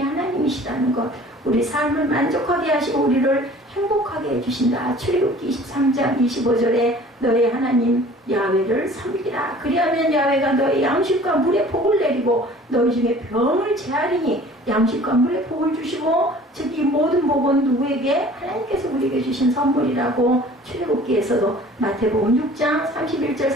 하나님이시라는 것. 우리 삶을 만족하게 하시고 우리를 행복하게 해주신다. 출애굽기 23장 25절에 너의 하나님 야훼를 섬기라. 그리하면 야훼가 너의 양식과 물의 복을 내리고 너희 중에 병을 제하리니 양식과 물의 복을 주시고 즉 이 모든 복은 누구에게? 하나님께서 우리에게 주신 선물이라고 출애굽기에서도 마태복음 6장 31절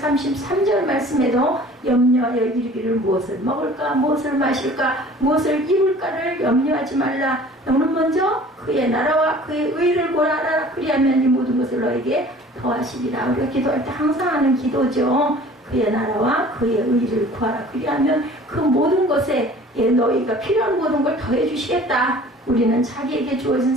33절 말씀에도 염려하여 이르기를 무엇을 먹을까 무엇을 마실까 무엇을 입을까를 염려하지 말라. 너는 먼저 그의 나라와 그의 의를 구하라. 그리하면 이 모든 것을 너에게 더하시리라. 우리가 기도할 때 항상 하는 기도죠. 그의 나라와 그의 의를 구하라. 그리하면 그 모든 것에 너희가 필요한 모든 걸 더해 주시겠다. 우리는 자기에게 주어진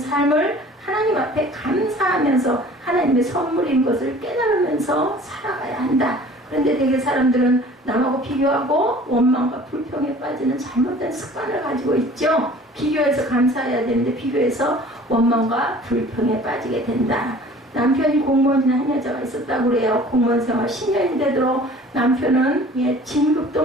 삶을 하나님 앞에 감사하면서 하나님의 선물인 것을 깨달으면서 살아가야 한다. 그런데 대개 사람들은 남하고 비교하고 원망과 불평에 빠지는 잘못된 습관을 가지고 있죠. 비교해서 감사해야 되는데 비교해서 원망과 불평에 빠지게 된다. 남편이 공무원이나 한 여자가 있었다고 그래요. 공무원 생활 10년이 되도록 남편은 진급도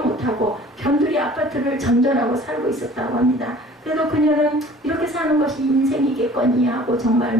못하고 견두리 아파트를 전전하고 살고 있었다고 합니다. 그래도 그녀는 이렇게 사는 것이 인생이겠거니 하고 정말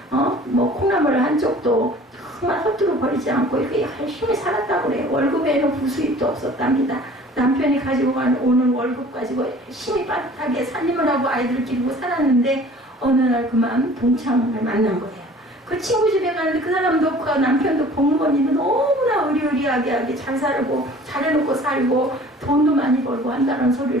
콩나물 한 쪽도 정말 허투루 버리지 않고 이렇게 열심히 살았다고 그래요. 월급에는 부수입도 없었답니다. 남편이 가지고 오는 월급 가지고 열심히 빠듯하게 살림을 하고 아이들을 기르고 살았는데 어느 날 그만 동창을 만난 거예요. 그 친구 집에 가는데 그 사람도 그 남편도 공무원인데 너무나 의리의리하게 잘 살고 잘해놓고 살고 돈도 많이 벌고 한다는 소리를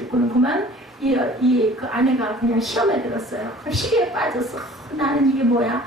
듣고는 그만 그 아내가 그냥 시험에 들었어요. 시기에 빠졌어. 나는 이게 뭐야.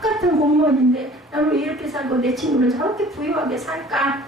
똑같은 공무원인데 나는 왜 이렇게 살고 내 친구는 저렇게 부유하게 살까.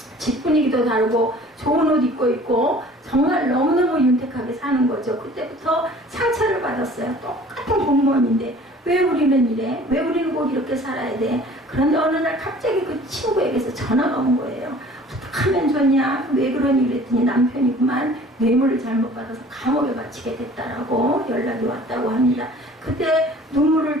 집 분위기도 다르고 좋은 옷 입고 있고 정말 너무너무 윤택하게 사는 거죠. 그때부터 상처를 받았어요. 똑같은 공무원인데 왜 우리는 이래? 왜 우리는 꼭 이렇게 살아야 돼? 그런데 어느 날 갑자기 그 친구에게서 전화가 온 거예요. 어떻게 하면 좋냐? 왜 그러니? 그랬더니 남편이 그만 뇌물을 잘못 받아서 감옥에 갇히게 됐다라고 연락이 왔다고 합니다. 그때 눈물을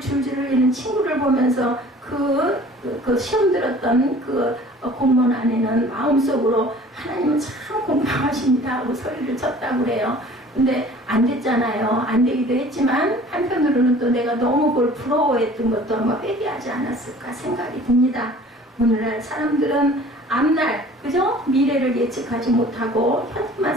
줄줄 흘리는 친구를 보면서 그 시험 들었던 그 공무원 아내는 마음속으로 하나님은 참 공평하십니다 하고 소리를 쳤다고 그래요. 근데 안 됐잖아요. 안 되기도 했지만 한편으로는 또 내가 너무 그걸 부러워했던 것도 아마 회개하지 않았을까 생각이 듭니다. 오늘날 사람들은 앞날, 그죠? 미래를 예측하지 못하고 현재만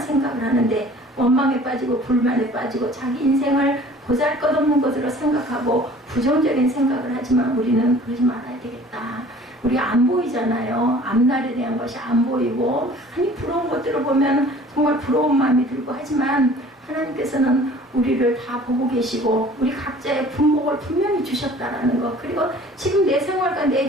생각을 하는데 원망에 빠지고 불만에 빠지고 자기 인생을 보잘것없는 것으로 생각하고 부정적인 생각을 하지만 우리는 그러지 말아야 되겠다. 우리가 안 보이잖아요. 앞날에 대한 것이 안 보이고 많이 부러운 것들을 보면 정말 부러운 마음이 들고 하지만 하나님께서는 우리를 다 보고 계시고 우리 각자의 분복을 분명히 주셨다라는 것. 그리고 지금 내 생활과 내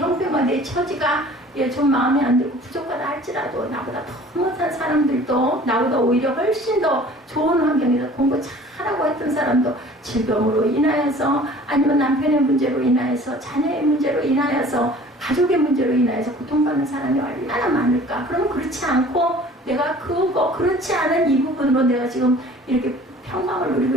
형편과 내 처지가 좀 마음에 안 들고 부족하다 할지라도 나보다 더 못한 사람들도 나보다 오히려 훨씬 더 좋은 환경에서 공부 잘하고 했던 사람도 질병으로 인하여서 아니면 남편의 문제로 인하여서 자녀의 문제로 인하여서 가족의 문제로 인하여서 고통받는 사람이 얼마나 많을까. 그러면 그렇지 않고 내가 그렇지 않은 이 부분으로 내가 지금 이렇게 평강을 누리고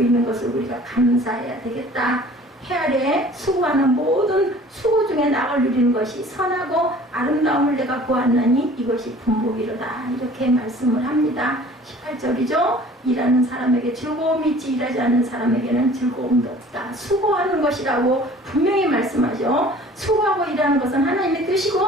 있는 것을 우리가 감사해야 되겠다. 해 아래 수고하는 모든 수고 중에 낙을 누리는 것이 선하고 아름다움을 내가 보았나니 이것이 분복이로다. 이렇게 말씀을 합니다. 18절이죠. 일하는 사람에게 즐거움이 있지 일하지 않는 사람에게는 즐거움도 없다. 수고하는 것이라고 분명히 말씀하죠. 수고하고 일하는 것은 하나님의 뜻이고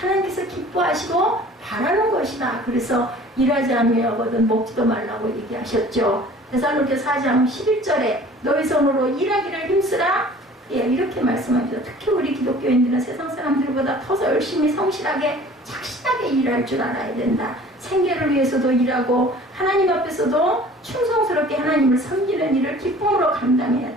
하나님께서 기뻐하시고 바라는 것이다. 그래서 일하지 않으려거든 먹지도 말라고 얘기하셨죠. 데살로니가 4장 11절에 너희 손으로 일하기를 힘쓰라. 이렇게 말씀합니다. 특히 우리 기독교인들은 세상 사람들보다 더 열심히 성실하게 착실하게 일할 줄 알아야 된다. 생계를 위해서도 일하고 하나님 앞에서도 충성스럽게 하나님을 섬기는 일을 기쁨으로 감당해야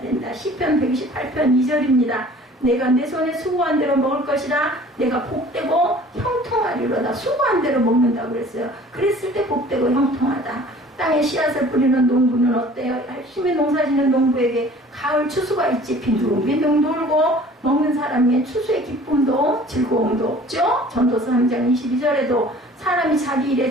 된다. 시편 128편 2절입니다. 내가 내 손에 수고한 대로 먹을 것이라. 내가 복되고 형통하리로다. 수고한 대로 먹는다고 그랬어요. 그랬을 때 복되고 형통하다. 땅에 씨앗을 뿌리는 농부는 어때요? 열심히 농사짓는 농부에게 가을 추수가 있지 빈둥빈둥 돌고 먹는 사람에겐 추수의 기쁨도 즐거움도 없죠. 전도서 3장 22절에도 사람이 자기 일에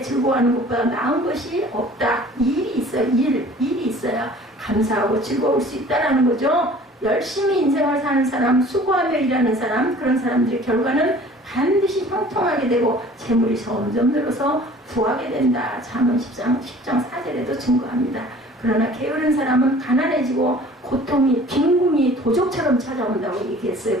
즐거워하는 것보다 나은 것이 없다. 일이 있어요. 일이 있어야 감사하고 즐거울 수 있다라는 거죠. 열심히 인생을 사는 사람, 수고하며 일하는 사람, 그런 사람들의 결과는 반드시 형통하게 되고 재물이 점점 늘어서 부하게 된다. 잠언 10장 4절에도 증거합니다. 그러나 게으른 사람은 가난해지고 고통이, 빈궁이 도적처럼 찾아온다고 얘기했어요.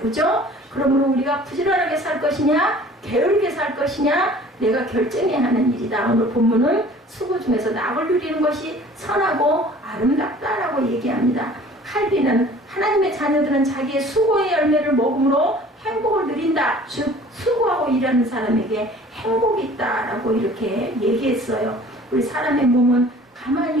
그죠? 그러므로 우리가 부지런하게 살 것이냐, 게으르게 살 것이냐, 내가 결정해야 하는 일이다. 오늘 본문은 수고 중에서 낙을 누리는 것이 선하고 아름답다라고 얘기합니다. 칼빈은 하나님의 자녀들은 자기의 수고의 열매를 먹음으로 행복을 누린다. 즉 수고하고 일하는 사람에게 행복이 있다라고 이렇게 얘기했어요. 우리 사람의 몸은 가만히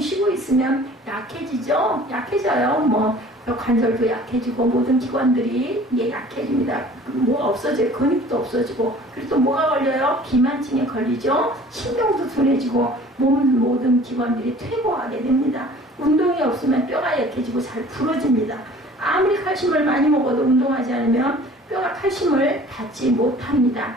쉬고 있으면 약해지죠. 약해져요. 뭐 관절도 약해지고 모든 기관들이 약해집니다. 뭐가 없어져요. 근육도 없어지고 그리고 또 뭐가 걸려요? 비만증에 걸리죠. 신경도 둔해지고 몸 모든 기관들이 퇴보하게 됩니다. 운동이 없으면 뼈가 약해지고 잘 부러집니다. 아무리 칼슘을 많이 먹어도 운동하지 않으면 뼈가 칼슘을 받지 못합니다.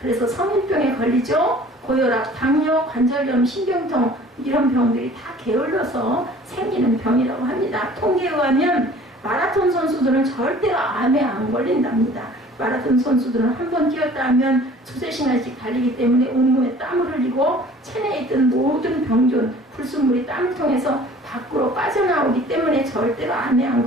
그래서 성인병에 걸리죠. 고혈압, 당뇨, 관절염, 신경통 이런 병들이 다 게을러서 생기는 병이라고 합니다. 통계에 의하면 마라톤 선수들은 절대로 암에 안 걸린답니다. 마라톤 선수들은 한 번 뛰었다 하면 두세 시간씩 달리기 때문에 온몸에 땀을 흘리고 체내에 있던 모든 병균, 불순물이 땀을 통해서 밖으로 빠져나오기 때문에 절대로 암에 안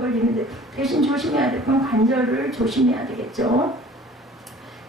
걸리는데 대신 조심해야 될 건 관절을 조심해야 되겠죠.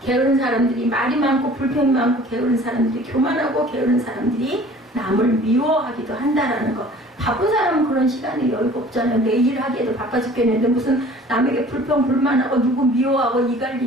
게으른 사람들이 말이 많고 불평이 많고 게으른 사람들이 교만하고 게으른 사람들이 남을 미워하기도 한다라는 거. 바쁜 사람은 그런 시간이 여유가 없잖아요. 내일 하기에도 바빠 죽겠는데 무슨 남에게 불평 불만하고 누구 미워하고 이갈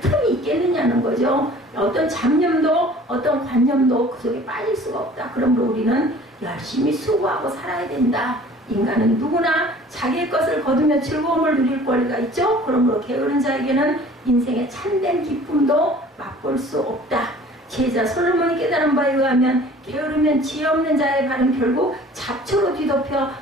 틈이 있겠느냐는 거죠. 어떤 잡념도 어떤 관념도 그 속에 빠질 수가 없다. 그러므로 우리는 열심히 수고하고 살아야 된다. 인간은 누구나 자기의 것을 거두며 즐거움을 누릴 권리가 있죠. 그러므로 게으른 자에게는 인생의 참된 기쁨도 맛볼 수 없다. 제자 솔로몬이 깨달은 바에 의하면 게으르면 지혜 없는 자의 발은 결국 잡초로 뒤덮여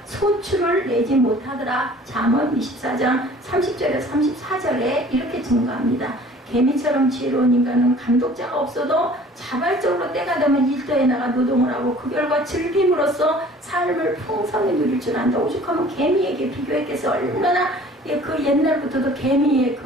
소출을 내지 못하더라. 잠언 24장 30절에서 34절에 이렇게 증거합니다. 개미처럼 지혜로운 인간은 감독자가 없어도 자발적으로 때가 되면 일터에 나가 노동을 하고 그 결과 즐김으로써 삶을 풍성히 누릴 줄 안다. 오죽하면 개미에게 비교했겠어. 얼마나 그 옛날부터도 개미의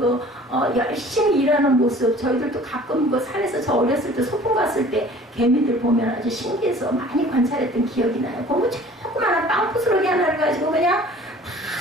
열심히 일하는 모습, 저희들도 가끔 그 산에서 저 어렸을 때 소풍 갔을 때 개미들 보면 아주 신기해서 많이 관찰했던 기억이 나요. 보면 조그마한 빵부스러기 하나를 가지고 그냥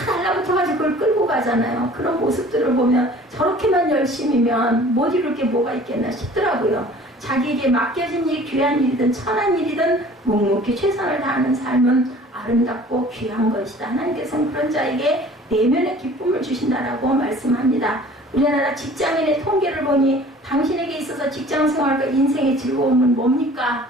다 달라붙어가지고 그걸 끌고 가잖아요. 그런 모습들을 보면 저렇게만 열심히면 못 이룰 게 뭐가 있겠나 싶더라고요. 자기에게 맡겨진 일이 귀한 일이든 천한 일이든 묵묵히 최선을 다하는 삶은 아름답고 귀한 것이다. 하나님께서는 그런 자에게 내면의 기쁨을 주신다라고 말씀합니다. 우리나라 직장인의 통계를 보니 당신에게 있어서 직장생활과 인생의 즐거움은 뭡니까?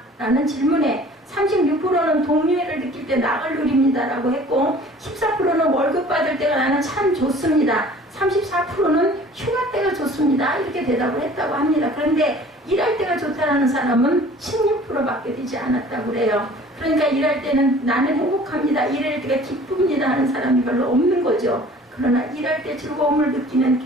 라는 질문에 36%는 동료애를 느낄 때 낙을 누립니다라고 했고 14%는 월급 받을 때가 나는 참 좋습니다. 34%는 휴가 때가 좋습니다. 이렇게 대답을 했다고 합니다. 그런데 일할 때가 좋다라는 사람은 16%밖에 되지 않았다고 그래요. 그러니까 일할 때는 나는 행복합니다. 일할 때가 기쁩니다 하는 사람이 별로 없는 거죠. 그러나 일할 때 즐거움을 느끼는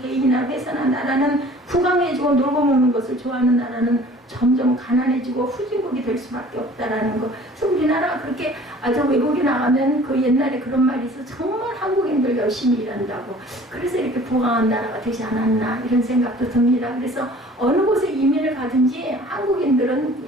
개인이나 회사나 나라는 부강해지고 놀고 먹는 것을 좋아하는 나라는 점점 가난해지고 후진국이 될 수밖에 없다라는 거. 그래서 우리나라가 그렇게 아주 외국에 나가면 그 옛날에 그런 말이 있어. 정말 한국인들 열심히 일한다고. 그래서 이렇게 부강한 나라가 되지 않았나 이런 생각도 듭니다. 그래서 어느 곳에 이민을 가든지 한국인들은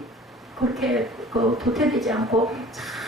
그렇게 도태되지 않고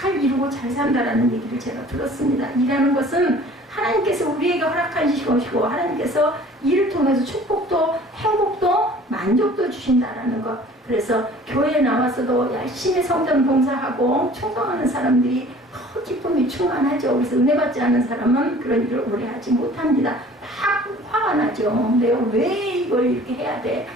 잘 이루고 잘 산다라는 얘기를 제가 들었습니다. 일하는 것은 하나님께서 우리에게 허락한 것이고 하나님께서 이를 통해서 축복도 행복도 만족도 주신다라는 것. 그래서 교회에 나와서도 열심히 성전 봉사하고 충성하는 사람들이 더 기쁨이 충만하죠. 그래서 은혜 받지 않은 사람은 그런 일을 오래 하지 못합니다. 막 화가 나죠. 내가 왜 이걸 이렇게 해야 돼?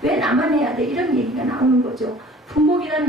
왜 나만 해야 돼? 이런 얘기가 나오는 거죠. 분복이라는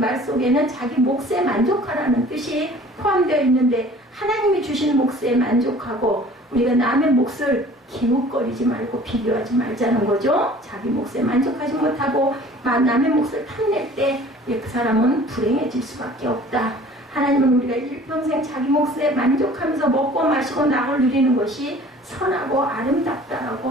말 속에는 자기 몫에 만족하라는 뜻이 포함되어 있는데 하나님이 주신 몫에 만족하고 우리가 남의 몫을 기웃거리지 말고 비교하지 말자는 거죠. 자기 몫에 만족하지 못하고 남의 몫을 탐낼 때 그 사람은 불행해질 수밖에 없다. 하나님은 우리가 일평생 자기 몫에 만족하면서 먹고 마시고 낙을 누리는 것이 선하고 아름답다라고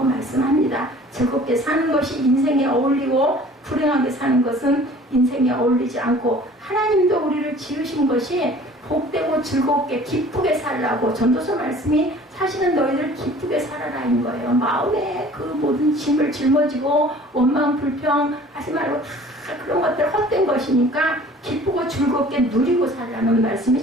말씀합니다. 즐겁게 사는 것이 인생에 어울리고 불행하게 사는 것은 인생에 어울리지 않고, 하나님도 우리를 지으신 것이 복되고 즐겁게 기쁘게 살라고, 전도서 말씀이 사실은 너희들 기쁘게 살아라인 거예요. 마음에 그 모든 짐을 짊어지고 원망 불평 하지 말고 다 그런 것들 헛된 것이니까 기쁘고 즐겁게 누리고 살라는 말씀이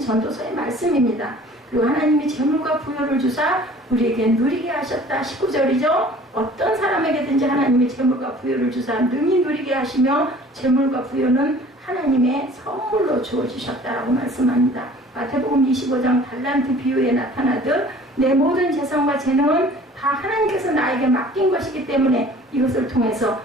전도서의 말씀입니다. 그리고 하나님이 재물과 부여를 주사 우리에게 누리게 하셨다. 19절이죠. 어떤 사람에게든지 하나님이 재물과 부여를 주사 능히 누리게 하시며 재물과 부여는 하나님의 선물로 주어주셨다라고 말씀합니다. 마태복음 25장 달란트 비유에 나타나듯 내 모든 재산과 재능은 다 하나님께서 나에게 맡긴 것이기 때문에 이것을 통해서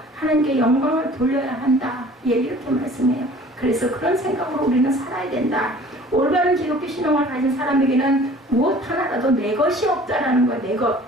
하나님께 영광을 돌려야 한다. 예, 이렇게 말씀해요. 그래서 그런 생각으로 우리는 살아야 된다. 올바른 기독교 신앙을 가진 사람에게는 무엇 하나라도 내 것이 없다라는 거야. 내 것.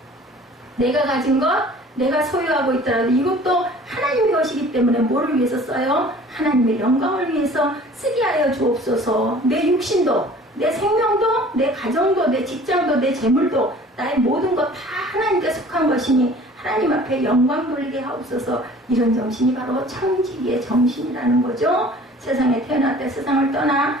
내가 가진 것, 내가 소유하고 있더라도 이것도 하나님의 것이기 때문에 뭐를 위해서 써요? 하나님의 영광을 위해서 쓰게 하여 주옵소서. 내 육신도, 내 생명도, 내 가정도, 내 직장도, 내 재물도, 나의 모든 것 다 하나님께 속한 것이니 하나님 앞에 영광 돌리게 하옵소서. 이런 정신이 바로 청지기의 정신이라는 거죠. 세상에 태어날 때 세상을 떠나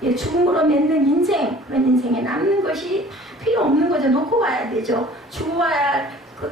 죽음으로 맺는 인생, 그런 인생에 남는 것이 다 필요 없는 거죠. 놓고 가야 되죠.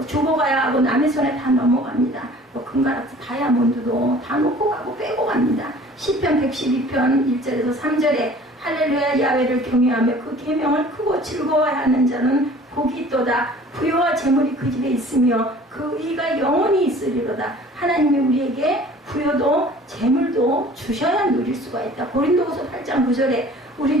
죽어가야 하고 남의 손에 다 넘어갑니다. 뭐 금가락지 다이아몬드도 다 놓고 가고 빼고 갑니다. 시편 112편 1절에서 3절에 할렐루야 야훼를 경외하며 그 계명을 크고 즐거워야 하는 자는 복이 있도다. 부여와 재물이 그 집에 있으며 그 의가 영원히 있으리로다. 하나님이 우리에게 부여도 재물도 주셔야 누릴 수가 있다. 고린도후서 8장 9절에 우리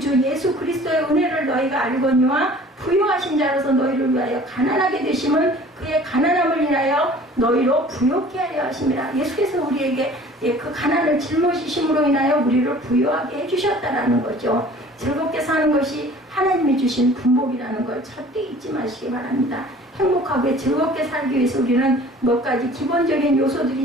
주 예수 그리스도의 은혜를 너희가 알거니와 부유하신 자로서 너희를 위하여 가난하게 되심은 그의 가난함을 인하여 너희로 부욕케 하려 하심이라. 예수께서 우리에게 그 가난을 짊어지심으로 인하여 우리를 부유하게 해주셨다라는 거죠. 즐겁게 사는 것이 하나님이 주신 분복이라는 걸 절대 잊지 마시기 바랍니다. 행복하게 즐겁게 살기 위해서 우리는 몇 가지 기본적인 요소들이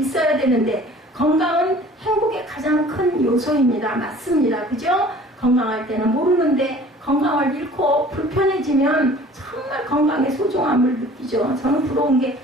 있어야 되는데, 건강은 행복의 가장 큰 요소입니다. 맞습니다. 그죠? 건강할 때는 모르는데 건강을 잃고 불편해지면 정말 건강의 소중함을 느끼죠. 저는 부러운 게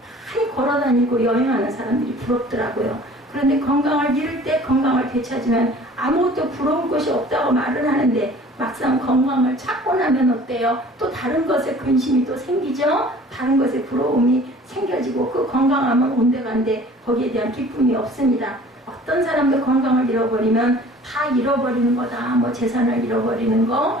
많이 걸어다니고 여행하는 사람들이 부럽더라고요. 그런데 건강을 잃을 때 건강을 되찾으면 아무것도 부러울 것이 없다고 말을 하는데, 막상 건강을 찾고 나면 어때요? 또 다른 것에 근심이 또 생기죠? 다른 것에 부러움이 생겨지고 그 건강하면 온데간데 거기에 대한 기쁨이 없습니다. 어떤 사람도 건강을 잃어버리면 다 잃어버리는 거다. 뭐 재산을 잃어버리는 거,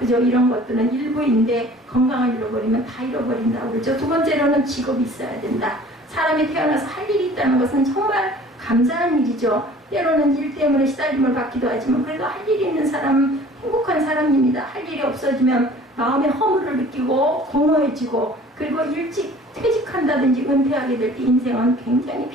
그죠? 이런 것들은 일부인데 건강을 잃어버리면 다 잃어버린다고 그러죠. 두 번째로는 직업이 있어야 된다. 사람이 태어나서 할 일이 있다는 것은 정말 감사한 일이죠. 때로는 일 때문에 시달림을 받기도 하지만 그래도 할 일이 있는 사람은 행복한 사람입니다. 할 일이 없어지면 마음의 허물을 느끼고 공허해지고, 그리고 일찍 퇴직한다든지 은퇴하게 될 때 인생은 굉장히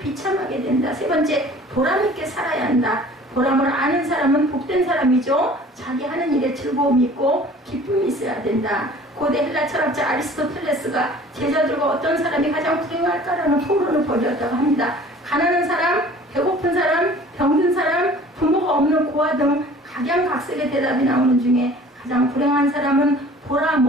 비참하게 된다. 세 번째, 보람있게 살아야 한다. 보람을 아는 사람은 복된 사람이죠. 자기 하는 일에 즐거움이 있고 기쁨이 있어야 된다. 고대 헬라 철학자 아리스토텔레스가 제자들과 어떤 사람이 가장 불행할까라는 토론을 벌였다고 합니다. 가난한 사람, 배고픈 사람, 병든 사람, 부모가 없는 고아 등 각양각색의 대답이 나오는 중에 가장 불행한 사람은 보람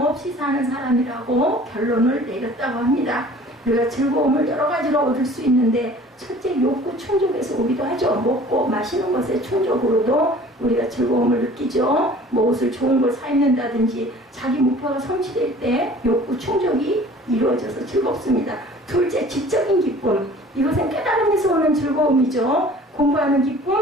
없이 사는 사람이라고 결론을 내렸다고 합니다. 우리가 즐거움을 여러 가지로 얻을 수 있는데, 첫째 욕구 충족에서 오기도 하죠. 먹고 마시는 것의 충족으로도 우리가 즐거움을 느끼죠. 뭐 옷을 좋은 걸 사 입는다든지 자기 목표가 성취될 때 욕구 충족이 이루어져서 즐겁습니다. 둘째, 지적인 기쁨. 이것은 깨달음에서 오는 즐거움이죠. 공부하는 기쁨,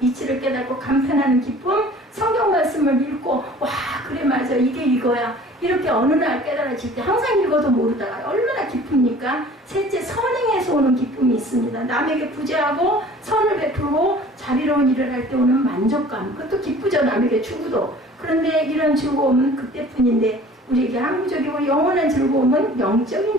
이치를 깨닫고 감탄하는 기쁨, 성경 말씀을 읽고 와 그래 맞아 이게 이거야 이렇게 어느 날 깨달아질 때 항상 읽어도 모르다가 얼마나 기쁩니까? 셋째, 선행에서 오는 기쁨이 있습니다. 남에게 구제하고 선을 베풀고 자비로운 일을 할 때 오는 만족감, 그것도 기쁘죠. 남에게 주고도. 그런데 이런 즐거움은 그때뿐인데 우리에게 항구적이고 영원한 즐거움은 영적인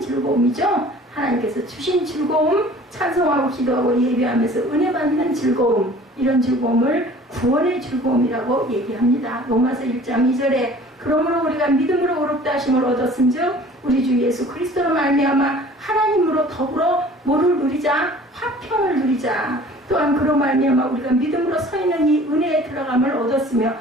즐거움이죠. 하나님께서 주신 즐거움, 찬송하고 기도하고 예배하면서 은혜 받는 즐거움, 이런 즐거움을 구원의 즐거움이라고 얘기합니다. 로마서 1장 2절에 그러므로 우리가 믿음으로 의롭다 하심을 얻었은즉 우리 주 예수 그리스도로 말미암아 하나님으로 더불어 뭐를 누리자? 화평을 누리자. 또한 그로 말미암아 우리가 믿음으로 서 있는 이 은혜에 들어감을 얻었으며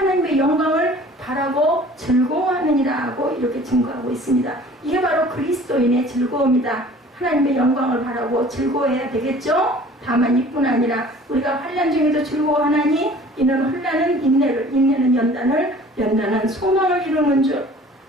하나님의 영광을 바라고 즐거워하느니라고 이렇게 증거하고 있습니다. 이게 바로 그리스도인의 즐거움이다. 하나님의 영광을 바라고 즐거워해야 되겠죠? 다만 이뿐 아니라 우리가 환난 중에도 즐거워하나니 이는 혼란은 인내를, 인내는 연단을, 연단은 소망을 이루는 줄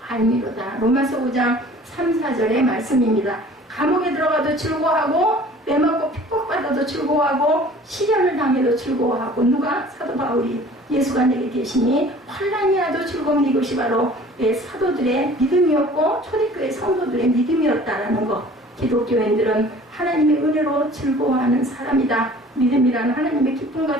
알미로다. 로마서 5장 3, 4절의 말씀입니다. 감옥에 들어가도 즐거워하고 매맞고 핍박받아도 즐거워하고 시련을 당해도 즐거워하고 누가? 사도 바울이 예수가 내게 계시니 환난이 와도 즐거움 이것이 바로 사도들의 믿음이었고 초대교회 성도들의 믿음이었다라는 것. 기독교인들은 하나님의 은혜로 즐거워하는 사람이다. 믿음이란 하나님의 기쁨과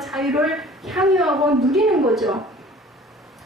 자유를 향유하고 누리는 거죠.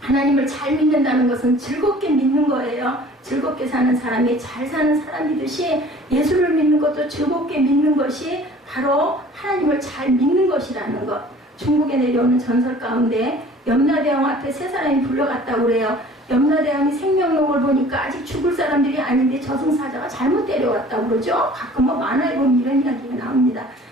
하나님을 잘 믿는다는 것은 즐겁게 믿는 거예요. 즐겁게 사는 사람이 잘 사는 사람이듯이 예수를 믿는 것도 즐겁게 믿는 것이 바로 하나님을 잘 믿는 것이라는 것. 중국에 내려오는 전설 가운데 염라대왕 앞에 세 사람이 불려갔다고 그래요. 염라대왕이 생명록을 보니까 아직 죽을 사람들이 아닌데 저승사자가 잘못 데려왔다고 그러죠. 가끔 만화에 보면 이런 이야기가 나옵니다.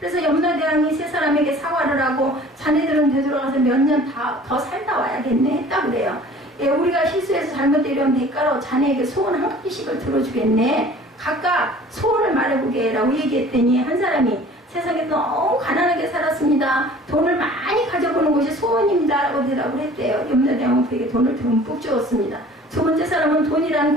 그래서 염라대왕이 세 사람에게 사과를 하고 자네들은 되돌아가서 몇 년 더 살다 와야겠네 했다고 그래요. 우리가 실수해서 잘못 데려온 대가로 자네에게 소원 한 가지씩을 들어주겠네. 각각 소원을 말해보게 라고 얘기했더니 한 사람이 세상에 너무 가난하게 살았습니다. 돈을 많이 가져보는 것이 소원입니다. 라고 대답을 했대요. 염라대왕은 그에게 돈을 듬뿍 주었습니다. 두 번째 사람은 돈이라는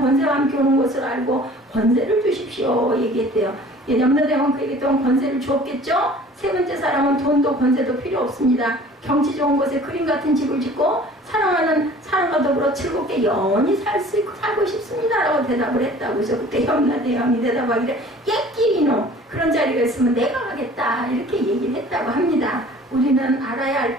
권세와 함께 오는 것을 알고 권세를 주십시오. 얘기했대요. 염라대왕은 그에게 또 권세를 주었겠죠? 세 번째 사람은 돈도 권세도 필요 없습니다. 경치 좋은 곳에 그림 같은 집을 짓고 사랑하는 사람과 더불어 즐겁게 영원히 살고 싶습니다. 라고 대답을 했다고. 그래서 그때 염라대왕이 대답하기를 깨끼 이놈 그런 자리가 있으면 내가 가겠다 이렇게 얘기를 했다고 합니다. 우리는 알아야 할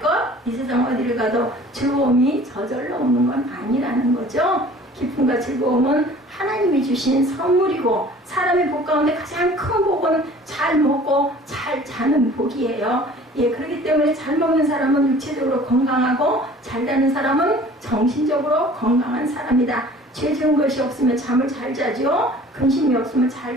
것, 이 세상 어디를 가도 즐거움이 저절로 오는 건 아니라는 거죠. 기쁨과 즐거움은 하나님이 주신 선물이고 사람의 복 가운데 가장 큰 복은 잘 먹고 잘 자는 복이에요. 그렇기 때문에 잘 먹는 사람은 육체적으로 건강하고 잘 자는 사람은 정신적으로 건강한 사람이다. 죄 지은 것이 없으면 잠을 잘 자죠. 근심이 없으면 잘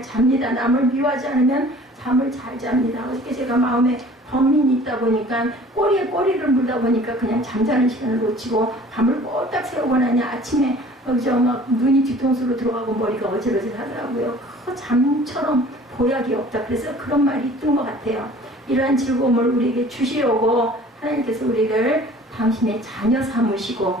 잡니다. 남을 미워하지 않으면 잠을 잘 잡니다. 어저께 제가 마음에 범민이 있다 보니까 꼬리에 꼬리를 물다 보니까 그냥 잠자는 시간을 놓치고 밤을 꼴딱 새우고 나니 아침에 막 눈이 뒤통수로 들어가고 머리가 어질어질 하더라고요. 그 잠처럼 보약이 없다. 그래서 그런 말이 있던 것 같아요. 이러한 즐거움을 우리에게 주시려고 하나님께서 우리를 당신의 자녀 삼으시고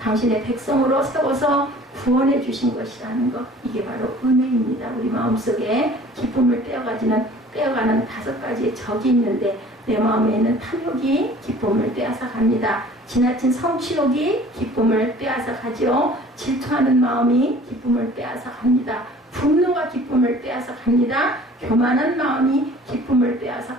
당신의 백성으로 세워서 구원해 주신 것이라는 것. 이게 바로 은혜입니다. 우리 마음속에 기쁨을 빼어가는 5가지의 적이 있는데 내 마음에 있는 탐욕이 기쁨을 빼앗아 갑니다. 지나친 성취욕이 기쁨을 빼앗아 가죠. 질투하는 마음이 기쁨을 빼앗아 갑니다. 분노가 기쁨을 빼앗아 갑니다. 교만한 마음이 기쁨을 빼앗아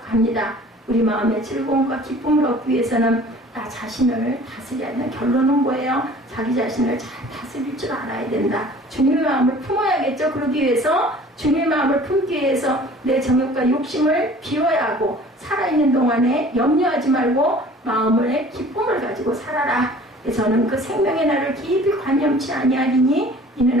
갑니다. 우리 마음의 즐거움과 기쁨을 얻기 위해서는 나 자신을 다스려야 하는 결론은 뭐예요? 자기 자신을 잘 다스릴 줄 알아야 된다. 주님의 마음을 품어야겠죠. 그러기 위해서 주님의 마음을 품기 위해서 내 정욕과 욕심을 비워야 하고 살아있는 동안에 염려하지 말고 마음의 기쁨을 가지고 살아라. 저는 그 생명의 날을 깊이 관념치 아니하리니 이는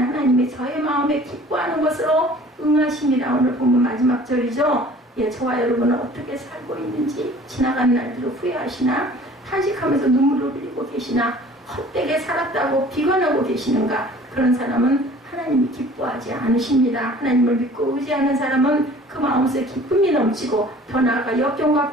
하나님이 저의 마음에 기뻐하는 것으로 응하심이라. 오늘 보면 마지막 절이죠. 저와 여러분은 어떻게 살고 있는지 지나간 날들을 후회하시나 탄식하면서 눈물을 흘리고 계시나 헛되게 살았다고 비관하고 계시는가? 그런 사람은 하나님이 기뻐하지 않으십니다. 하나님을 믿고 의지하는 사람은 그 마음속에 기쁨이 넘치고 더 나아가 역경과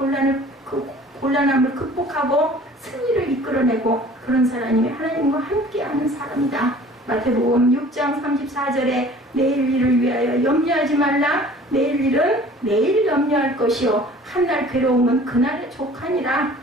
곤란함을 극복하고 승리를 이끌어내고 그런 사람이 하나님과 함께하는 사람이다. 마태복음 6장 34절에 내일 일을 위하여 염려하지 말라. 내일 일은 내일 염려할 것이요 한날 괴로움은 그날의 족하니라.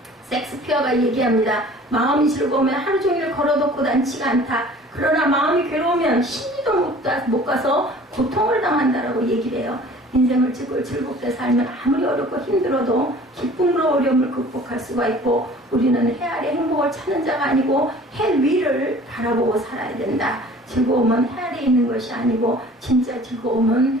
섹스피어가 얘기합니다. 마음이 즐거우면 하루 종일 걸어놓고 난치가 않다. 그러나 마음이 괴로우면 신리도 못 가서 고통을 당한다라고 얘기를 해요. 인생을 즐겁게 살면 아무리 어렵고 힘들어도 기쁨으로 어려움을 극복할 수가 있고 우리는 해 아래 행복을 찾는 자가 아니고 해 위를 바라보고 살아야 된다. 즐거움은 해 아래에 있는 것이 아니고 진짜 즐거움은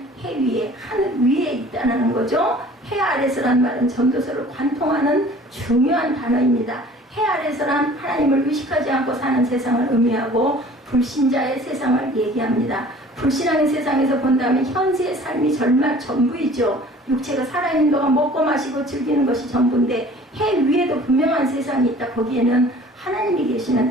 해 위에, 하늘 위에 있다는 거죠. 해 아래서란 말은 전도서를 관통하는 중요한 단어입니다. 해 아래서란 하나님을 의식하지 않고 사는 세상을 의미하고 불신자의 세상을 얘기합니다. 불신앙의 세상에서 본다면 현세의 삶이 전부이죠. 육체가 살아있는 동안 먹고 마시고 즐기는 것이 전부인데 해 위에도 분명한 세상이 있다. 거기에는 하나님이 계시는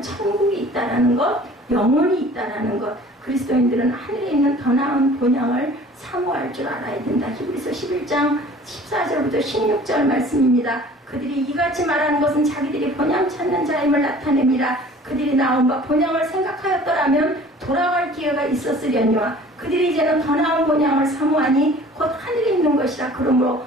천국이 있다라는 것, 영혼이 있다라는 것, 그리스도인들은 하늘에 있는 더 나은 본향을 사모할 줄 알아야 된다. 히브리서 11장 14절부터 16절 말씀입니다. 그들이 이같이 말하는 것은 자기들이 본향 찾는 자임을 나타냅니다. 그들이 나온 바 본향을 생각하였더라면 돌아갈 기회가 있었으려니와 그들이 이제는 더 나은 본향을 사모하니 곧 하늘에 있는 것이라. 그러므로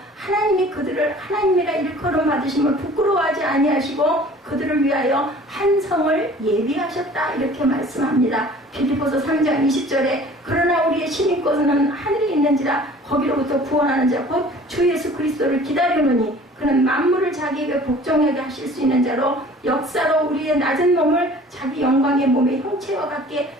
하나님이 그들을 하나님이라 일컬음 받으심을 부끄러워하지 아니하시고 그들을 위하여 한 성을 예비하셨다. 이렇게 말씀합니다. 빌립보서 3장 20절에 그러나 우리의 시민권은 하늘에 있는지라 거기로부터 구원하는 자 곧 주 예수 그리스도를 기다리노니 그는 만물을 자기에게 복종하게 하실 수 있는 자로 역사로 우리의 낮은 몸을 자기 영광의 몸의 형체와 같게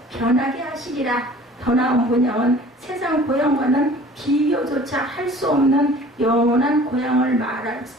변하게 하시리라. 더 나은 본향은 세상 고향과는 비교조차 할 수 없는 영원한 고향을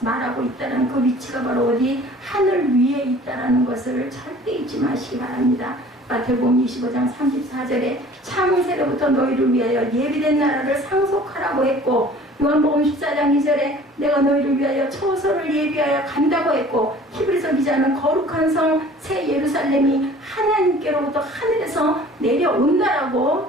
말하고 있다는 그 위치가 바로 어디? 하늘 위에 있다는 것을 절대 잊지 마시기 바랍니다. 마태복음 25장 34절에 창세로부터 너희를 위하여 예비된 나라를 상속하라고 했고, 요한복음 14장 2절에 내가 너희를 위하여 처소를 예비하여 간다고 했고, 히브리서 기자는 거룩한 성 새 예루살렘이 하나님께로부터 하늘에서 내려온다라고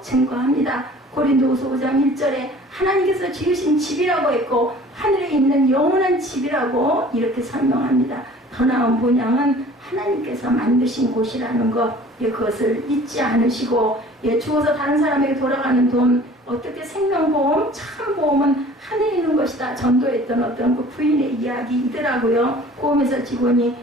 증거합니다. 고린도후서 5장 1절에 하나님께서 지으신 집이라고 했고 하늘에 있는 영원한 집이라고 이렇게 설명합니다. 더 나은 본향은 하나님께서 만드신 곳이라는 것, 그것을 잊지 않으시고, 죽어서 다른 사람에게 돌아가는 돈, 어떻게 생명보험, 참보험은 하늘에 있는 것이다 전도했던 어떤 그 부인의 이야기이더라고요. 보험회사 직원이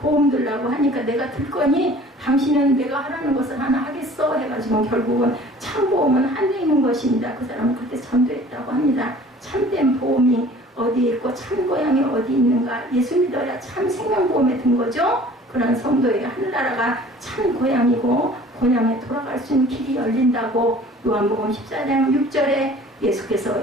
보험 들라고 하니까 내가 들 거니 당신은 내가 하라는 것을 하나 하겠어 해가지고 결국은 참보험은 하늘에 있는 것입니다. 그 사람은 그때 전도했다고 합니다. 참된 보험이 어디에 있고 참 고향이 어디 있는가, 예수 믿어야 참 생명보험에 든 거죠. 그런 성도에게 하늘나라가 참 고향이고 고향에 돌아갈 수 있는 길이 열린다고 요한복음 14장 6절에 예수께서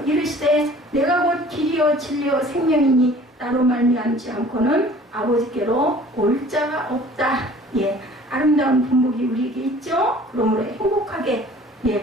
이르시되 내가 곧 길이요 진리요 생명이니 나로 말미암지 않고는 아버지께로 올 자가 없다. 아름다운 분복이 우리에게 있죠. 그러므로 행복하게,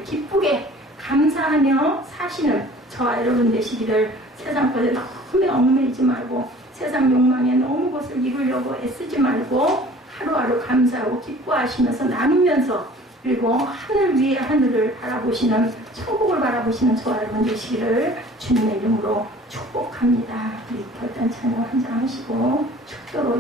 기쁘게 감사하며 사시는 저와 여러분 되시기를. 세상 것에 너무 얽매이지 말고 세상 욕망에 너무 것을 이루려고 애쓰지 말고 하루하루 감사하고 기뻐하시면서 나누면서, 그리고 하늘 위에 하늘을 바라보시는, 천국을 바라보시는 저와 여러분 되시기를 주님의 이름으로 축복합니다. 우리 결단 찬양 한장 하시고 축도로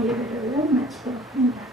예배를 마치도록 합니다.